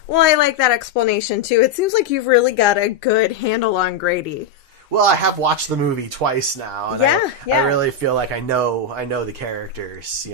Well, I like that explanation too. It seems like you've really got a good handle on Grady. Well, I have watched the movie twice now, and Yeah. I really feel like I know the characters,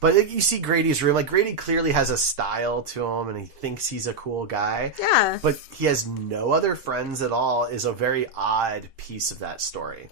But you see Grady's room. Like, Grady clearly has a style to him, and he thinks he's a cool guy. Yeah. But he has no other friends at all, is a very odd piece of that story.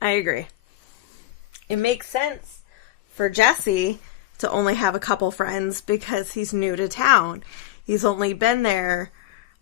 I agree. It makes sense for Jesse to only have a couple friends because he's new to town. He's only been there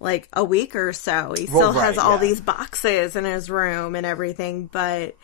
like a week or so. He still has all these boxes in his room and everything, but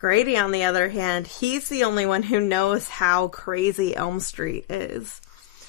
Grady, on the other hand, he's the only one who knows how crazy Elm Street is.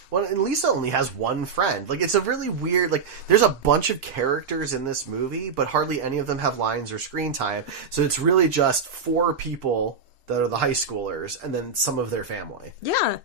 Well, and Lisa only has one friend. Like, it's a really weird, like, there's a bunch of characters in this movie, but hardly any of them have lines or screen time. So it's really just 4 people that are the high schoolers, and then some of their family. Yeah.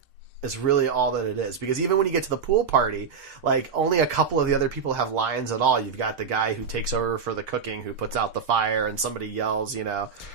It's really all that it is. Because even when you get to the pool party, like, only a couple of the other people have lines at all. You've got the guy who takes over for the cooking, who puts out the fire, and somebody yells,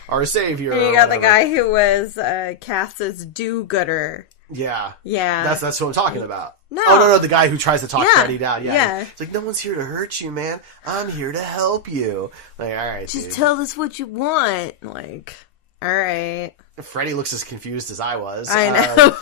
our savior. And you got the guy who was cast as do-gooder. Yeah. Yeah. That's who I'm talking about. No. Oh, no, the guy who tries to talk Freddy down. Yeah. It's like, no one's here to hurt you, man. I'm here to help you. Like, all right, Just dude. tell us what you want. Like, all right. Freddy looks as confused as I was. I know.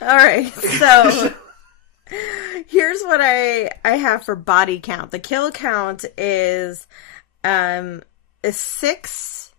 All right, so here's what I have for body count. The kill count is 6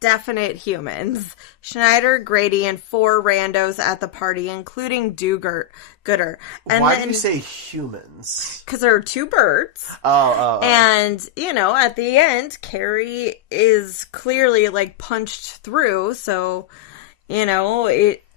definite humans. Schneider, Grady, and 4 randos at the party, including do-gooder. And why do you say humans? Because there are 2 birds. Oh. And, at the end, Carrie is clearly, like, punched through, so,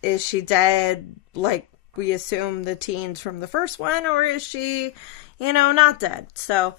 is she dead, like we assume the teens from the first one, or is she, not dead? So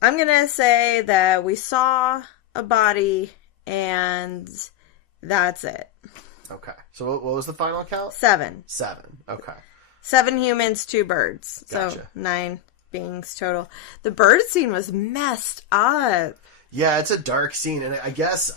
I'm going to say that we saw a body and that's it. Okay. So what was the final count? 7. 7. Okay. 7 humans, 2 birds. Gotcha. So 9 beings total. The bird scene was messed up. Yeah, it's a dark scene. And I guess,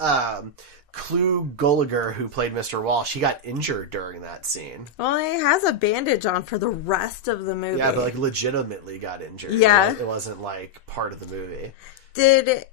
Clu Gulager, who played Mr. Walsh, he got injured during that scene. Well, he has a bandage on for the rest of the movie. Yeah, but like legitimately got injured. Yeah. It wasn't like part of the movie. Did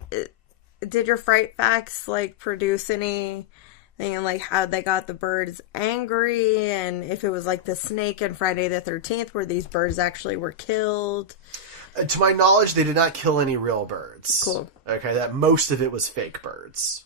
your Fright Facts like produce anything like how they got the birds angry, and if it was like the snake in Friday the 13th where these birds actually were killed? To my knowledge, they did not kill any real birds. Cool. Okay, that most of it was fake birds.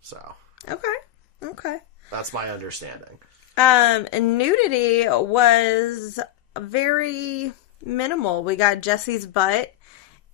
So. Okay. That's my understanding. And nudity was very minimal. We got Jesse's butt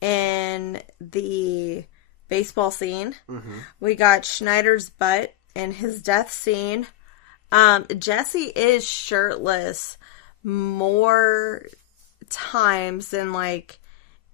in the baseball scene. Mm-hmm. We got Schneider's butt in his death scene. Jesse is shirtless more times than like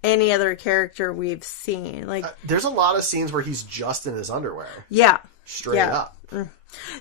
any other character we've seen. Like there's a lot of scenes where he's just in his underwear. Yeah. Straight up.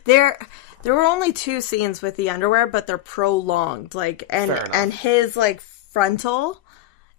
There were only 2 scenes with the underwear, but they're prolonged. Like and his like frontal,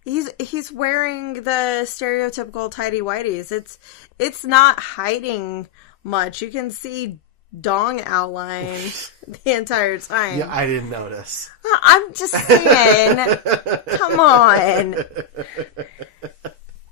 he's wearing the stereotypical tidy whities. It's not hiding much. You can see dong outline the entire time. Yeah, I didn't notice. I'm just saying. Come on.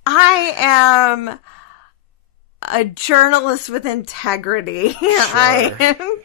I am a journalist with integrity. Sure, I am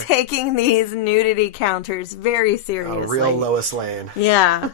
taking these nudity counters very seriously. A real Lois Lane. Yeah.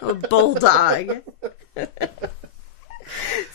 A bulldog.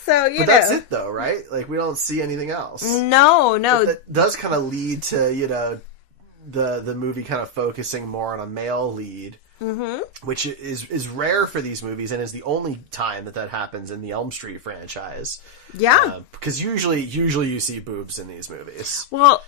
So, but that's it though, right? Like, we don't see anything else. No. But that does kind of lead to, the movie kind of focusing more on a male lead. Mm-hmm. Which is rare for these movies, and is the only time that happens in the Elm Street franchise. Yeah, because usually you see boobs in these movies. Well,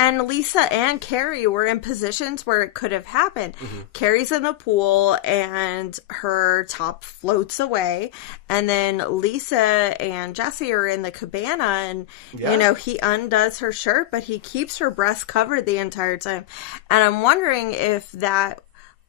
And Lisa and Carrie were in positions where it could have happened. Mm-hmm. Carrie's in the pool and her top floats away. And then Lisa and Jesse are in the cabana and, Yeah. you know, he undoes her shirt, but he keeps her breast covered the entire time. And I'm wondering if that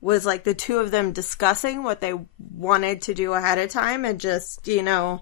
was like the two of them discussing what they wanted to do ahead of time and just, you know,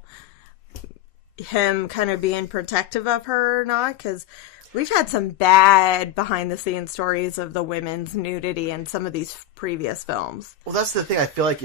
him kind of being protective of her or not, because we've had some bad behind-the-scenes stories of the women's nudity in some of these previous films. Well, that's the thing. I feel like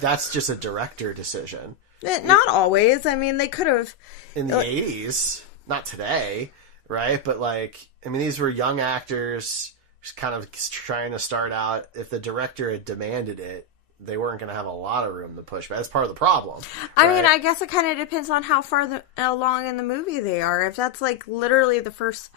that's just a director decision. Not always. I mean, they could have... In the 80s. Not today, right? But, like, I mean, these were young actors just kind of trying to start out. If the director had demanded it, they weren't going to have a lot of room to push. But that's part of the problem. I mean, I guess it kind of depends on how far along in the movie they are. If that's, like, literally the first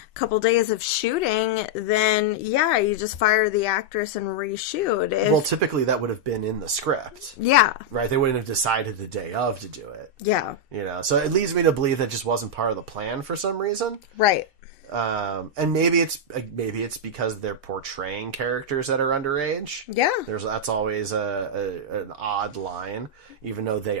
couple days of shooting, then, yeah, you just fire the actress and reshoot. Well, typically that would have been in the script. Yeah. Right? They wouldn't have decided the day of to do it. Yeah. You know, so it leads me to believe that just wasn't part of the plan for some reason. Right. And maybe it's because they're portraying characters that are underage. Yeah. That's always an odd line. Even though they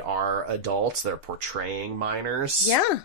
are adults, they're portraying minors. Yeah.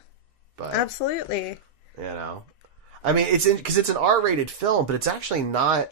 But, absolutely. You know, I mean, because it's an R-rated film, but it's actually not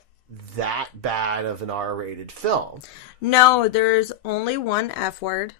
that bad of an R-rated film. No, there's only one F word,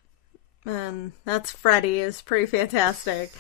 and that's Freddy. It's pretty fantastic,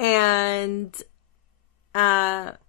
and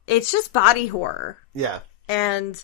it's just body horror. Yeah, and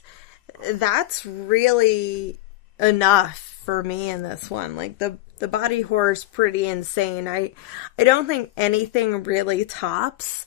that's really enough for me in this one. Like the body horror is pretty insane. I don't think anything really tops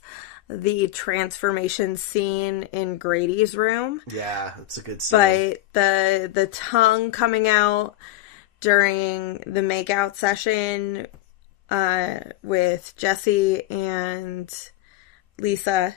the transformation scene in Grady's room. Yeah, it's a good scene. But the tongue coming out during the makeout session with Jesse and Lisa,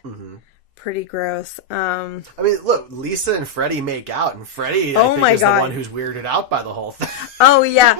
pretty gross. I mean, look, Lisa and Freddy make out, and Freddy, I think, is the one who's weirded out by the whole thing. Oh, yeah.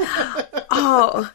Oh,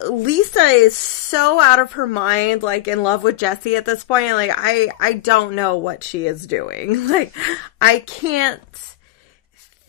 Lisa is so out of her mind, like, in love with Jesse at this point. Like, I don't know what she is doing. Like, I can't...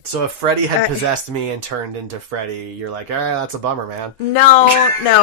So if Freddy had possessed me and turned into Freddy, you're like, all right, that's a bummer, man. No.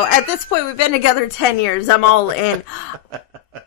At this point, we've been together 10 years. I'm all in.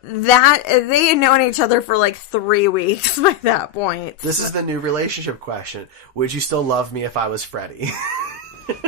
They had known each other for like 3 weeks by that point. This is the new relationship question. Would you still love me if I was Freddy?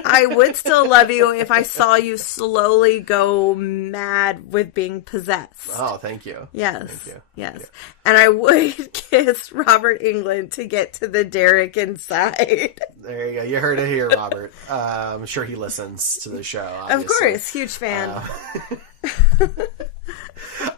I would still love you if I saw you slowly go mad with being possessed. Oh, thank you. Yes. Thank you. Yes. Thank you. And I would kiss Robert Englund to get to the Derreck inside. There you go. You heard it here, Robert. I'm sure he listens to the show, obviously. Of course. Huge fan.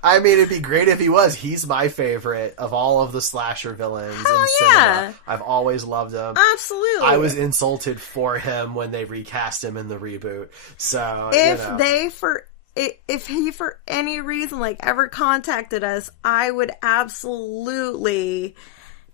I mean, it'd be great if he was. He's my favorite of all of the slasher villains in cinema. Yeah. I've always loved him. Absolutely. I was insulted for him when they recast him in the reboot. So, if he for any reason like ever contacted us, I would absolutely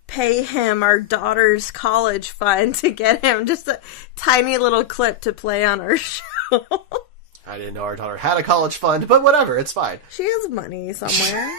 pay him our daughter's college fund to get him just a tiny little clip to play on our show. I didn't know our daughter had a college fund, but whatever, it's fine. She has money somewhere.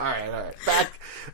All right.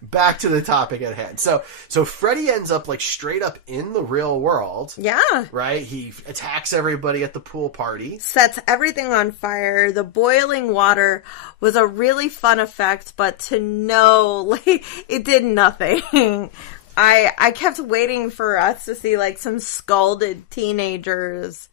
Back to the topic at hand. So Freddy ends up like straight up in the real world. Yeah. Right? He attacks everybody at the pool party. Sets everything on fire. The boiling water was a really fun effect, but to know, like, it did nothing. I kept waiting for us to see like some scalded teenagers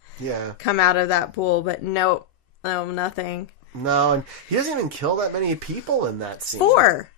come out of that pool, but no, nothing. No, and he doesn't even kill that many people in that scene. Four.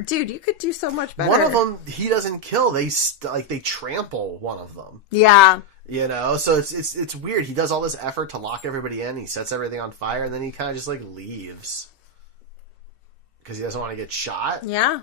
Dude, you could do so much better. One of them, he doesn't kill. They trample one of them. Yeah. You know, so it's weird. He does all this effort to lock everybody in. He sets everything on fire, and then he kind of just like leaves because he doesn't want to get shot. Yeah.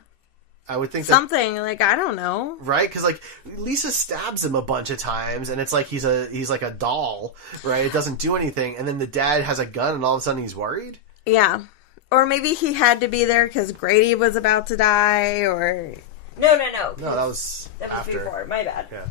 I would think something like, I don't know, right? Because like Lisa stabs him a bunch of times, and it's like he's like a doll, right? It doesn't do anything, and then the dad has a gun, and all of a sudden he's worried. Yeah, or maybe he had to be there because Grady was about to die, or no. No, that was after. Before. My bad. Yeah.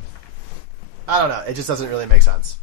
I don't know. It just doesn't really make sense.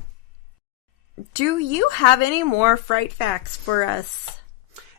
Do you have any more Fright Facts for us?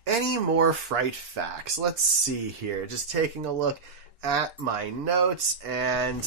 any more Fright Facts? Let's see here. Just taking a look at my notes. And,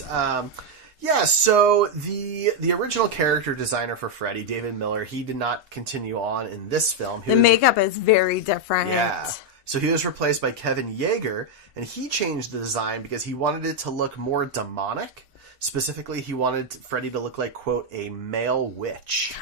so the original character designer for Freddy, David Miller, he did not continue on in this film. The makeup is very different. Yeah. So he was replaced by Kevin Yeager, and he changed the design because he wanted it to look more demonic. Specifically, he wanted Freddy to look like, quote, a male witch.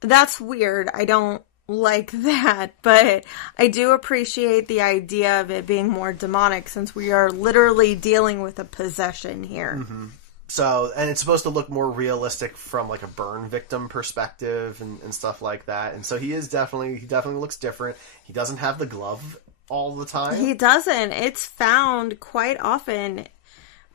That's weird. I don't like that, but I do appreciate the idea of it being more demonic since we are literally dealing with a possession here. Mm-hmm. So, and it's supposed to look more realistic from like a burn victim perspective and stuff like that. And so he definitely looks different. He doesn't have the glove all the time. He doesn't. It's found quite often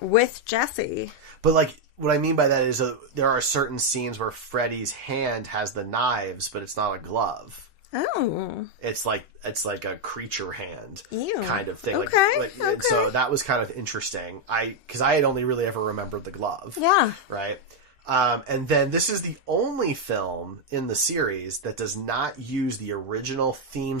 with Jesse. But like, what I mean by that is there are certain scenes where Freddy's hand has the knives, but it's not a glove. Oh. It's like a creature hand. Ew. Kind of thing. Okay. Okay. So that was kind of interesting. Because I had only really ever remembered the glove. Yeah. Right? And then this is the only film in the series that does not use the original theme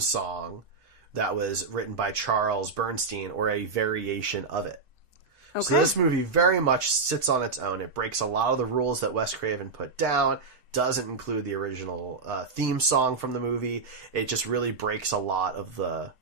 song that was written by Charles Bernstein or a variation of it. Okay. So this movie very much sits on its own. It breaks a lot of the rules that Wes Craven put down. Doesn't include the original theme song from the movie. It just really breaks a lot of the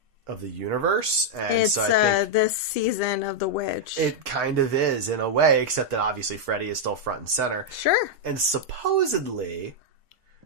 universe. And it's so I think this season of The Witch. It kind of is in a way, except that obviously Freddy is still front and center. Sure. And supposedly,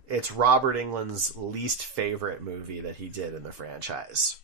it's Robert Englund's least favorite movie that he did in the franchise.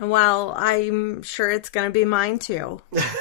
Well, I'm sure it's going to be mine too.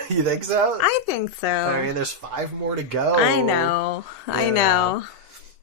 You think so? I think so. I mean, there's 5 more to go. I know. I know.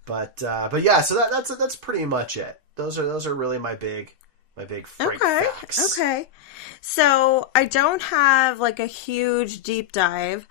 But yeah, so that's pretty much it. Those are really my big Fright Facts. Okay. So I don't have like a huge deep dive.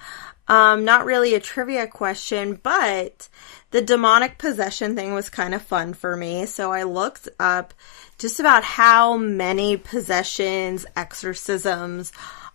Not really a trivia question, but the demonic possession thing was kind of fun for me. So I looked up just about how many possessions, exorcisms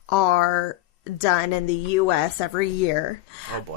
are done in the U.S. every year. Oh, boy.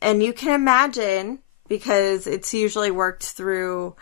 And you can imagine, because it's usually worked through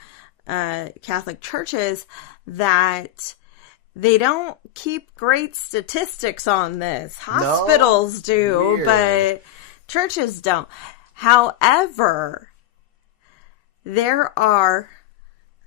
Catholic churches, that they don't keep great statistics on this. Hospitals do, Weird. But churches don't. However, there are,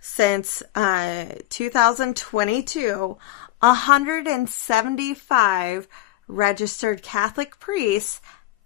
since 2022, 175 registered Catholic priests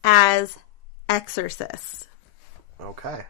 as exorcists. Okay.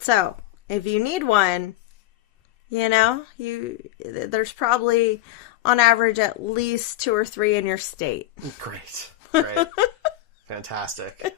So, if you need one, there's probably, on average, at least 2 or 3 in your state. Great. Fantastic.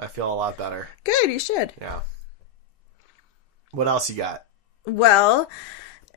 I feel a lot better. Good, you should. Yeah. What else you got? Well,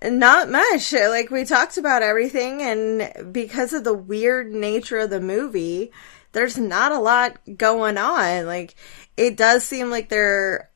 not much. Like, we talked about everything, and because of the weird nature of the movie, there's not a lot going on. Like, it does seem like there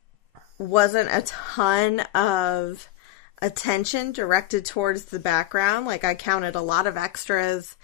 wasn't a ton of attention directed towards the background. Like, I counted a lot of extras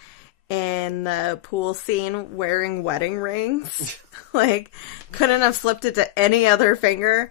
in the pool scene wearing wedding rings. Like, couldn't have slipped it to any other finger.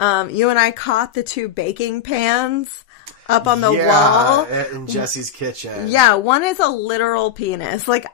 You and I caught the 2 baking pans up on the wall in Jesse's kitchen. Yeah, one is a literal penis. Like,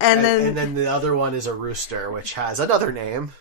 and then the other one is a rooster, which has another name.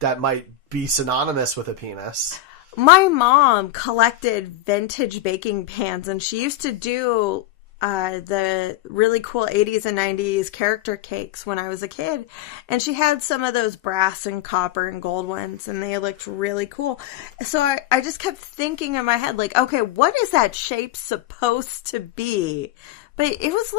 That might be synonymous with a penis. My mom collected vintage baking pans, and she used to do the really cool 80s and 90s character cakes when I was a kid. And she had some of those brass and copper and gold ones, and they looked really cool. So I just kept thinking in my head, like, okay, what is that shape supposed to be? But it was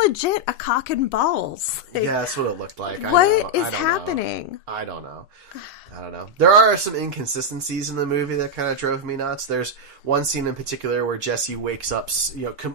legit a cock and balls. Like, yeah, that's what it looked like. What is happening? I don't know. There are some inconsistencies in the movie that kind of drove me nuts. There's one scene in particular where Jesse wakes up,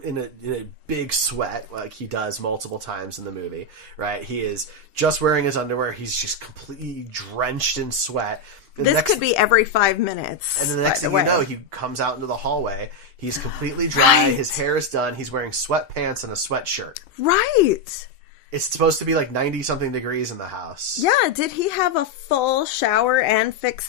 in a big sweat, like he does multiple times in the movie, right? He is just wearing his underwear. He's just completely drenched in sweat. This could be every 5 minutes. And then the next thing you know, he comes out into the hallway. He's completely dry. Right. His hair is done. He's wearing sweatpants and a sweatshirt. Right. It's supposed to be like 90-something degrees in the house. Yeah, did he have a full shower and fix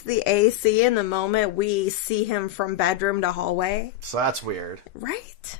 the AC in the moment we see him from bedroom to hallway? So that's weird. Right.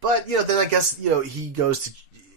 But, then I guess, he goes to...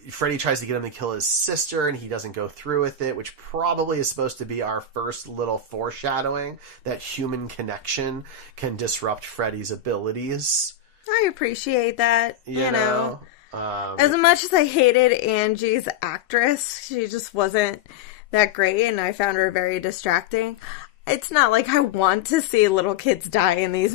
Freddy tries to get him to kill his sister, and he doesn't go through with it, which probably is supposed to be our first little foreshadowing that human connection can disrupt Freddy's abilities. I appreciate that, you know. As much as I hated Angie's actress, she just wasn't that great, and I found her very distracting. It's not like I want to see little kids die in these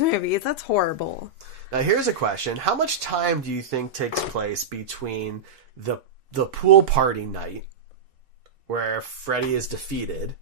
movies. That's horrible. Now, here's a question. How much time do you think takes place between the pool party night, where Freddy is defeated,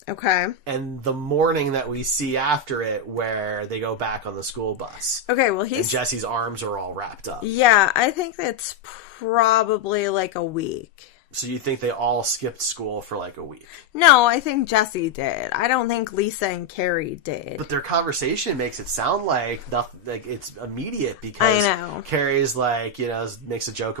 okay, and the morning that we see after it, where they go back on the school bus? Okay, well, and Jesse's arms are all wrapped up. Yeah, I think that's probably like a week. So you think they all skipped school for like a week? No, I think Jesse did. I don't think Lisa and Carrie did. But their conversation makes it sound like it's immediate, because I know. Carrie's makes a joke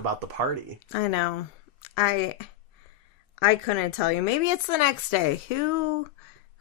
about the party. I know. I couldn't tell you. Maybe it's the next day. Who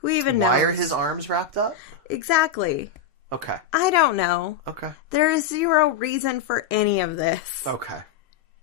even knows? Why are his arms wrapped up? Exactly. Okay. I don't know. Okay. There is zero reason for any of this. Okay.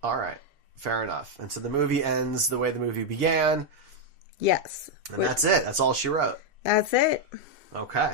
All right. Fair enough. And so the movie ends the way the movie began. Yes. And that's it. That's all she wrote. That's it. Okay.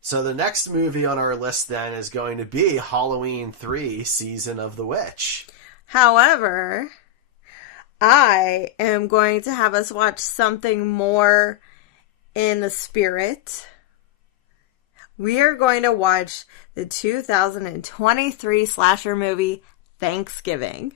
So the next movie on our list then is going to be Halloween 3, Season of the Witch. However, I am going to have us watch something more in the spirit. We are going to watch the 2023 slasher movie, Thanksgiving.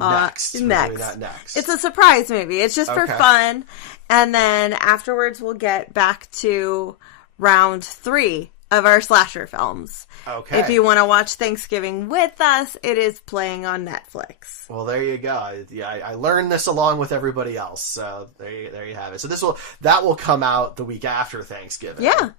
Next. Next. It's a surprise movie. It's just for fun. And then afterwards we'll get back to round 3 of our slasher films. Okay. If you want to watch Thanksgiving with us, it is playing on Netflix. Well, there you go. I learned this along with everybody else. So there you have it. So that will come out the week after Thanksgiving. Yeah.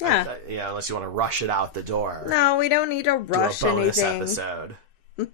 Yeah. Unless you want to rush it out the door. No, we don't need to rush do a bonus anything. Episode.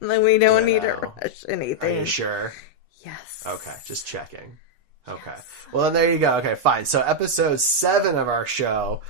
We don't need to rush anything. Are you sure? Yes. Okay, just checking. Okay. Yes. Well, then there you go. Okay, fine. So episode 7 of our show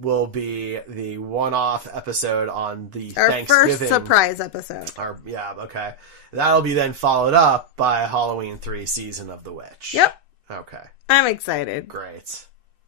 will be the one-off episode on the Thanksgiving. Our first surprise episode. Okay. That'll be then followed up by Halloween 3, Season of the Witch. Yep. Okay. I'm excited. Great.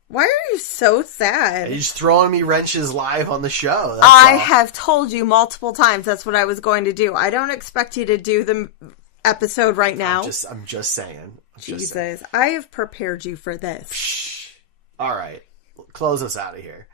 Why are you so sad? You're just throwing me wrenches live on the show. I have told you multiple times that's what I was going to do. I don't expect you to do the episode right now. I'm just saying. Jesus. I have prepared you for this. Shh. All right. Close us out of here.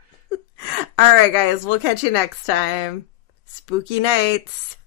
All right, guys. We'll catch you next time. Spooky nights.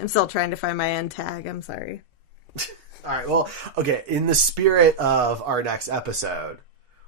I'm still trying to find my end tag. I'm sorry. All right. Well, okay. In the spirit of our next episode,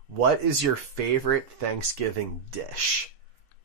what is your favorite Thanksgiving dish?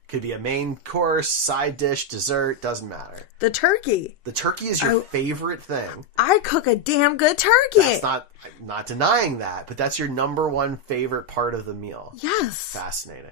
Could be a main course, side dish, dessert, doesn't matter. The turkey. The turkey is your favorite thing. I cook a damn good turkey. That's not denying that, but that's your number one favorite part of the meal. Yes. Fascinating.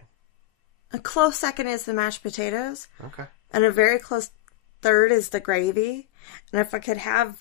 A close second is the mashed potatoes. Okay. And a very close third is the gravy. And if I could have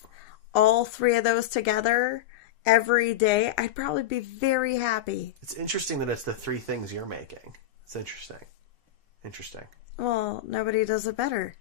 all 3 of those together every day, I'd probably be very happy. It's interesting that it's the 3 things you're making. It's interesting. Well, nobody does it better.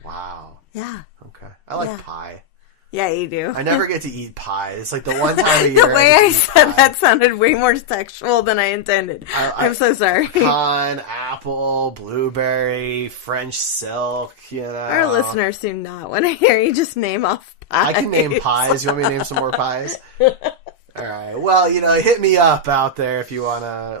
Wow. Yeah. Okay. I like pie. Yeah, you do. I never get to eat pie. It's like the one time a year. The way I said that sounded way more sexual than I intended. I'm so sorry. Pecan, apple, blueberry, French silk, Our listeners do not want to hear you just name off pies. I can name pies. You want me to name some more pies? All right. Well, hit me up out there if you want to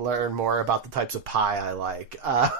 learn more about the types of pie I like. All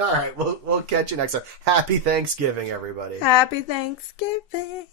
right. We'll catch you next time. Happy Thanksgiving, everybody. Happy Thanksgiving.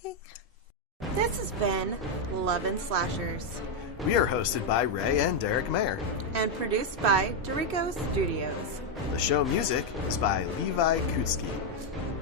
This has been Lovin' Slashers. We are hosted by Rae and Derek Mayer. And produced by Derrico Studios. The show music is by Levi Kutsky.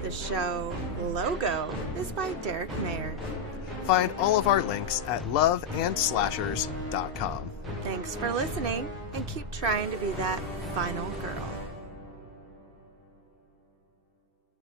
The show logo is by Derek Mayer. Find all of our links at loveandslashers.com. Thanks for listening, and keep trying to be that final girl.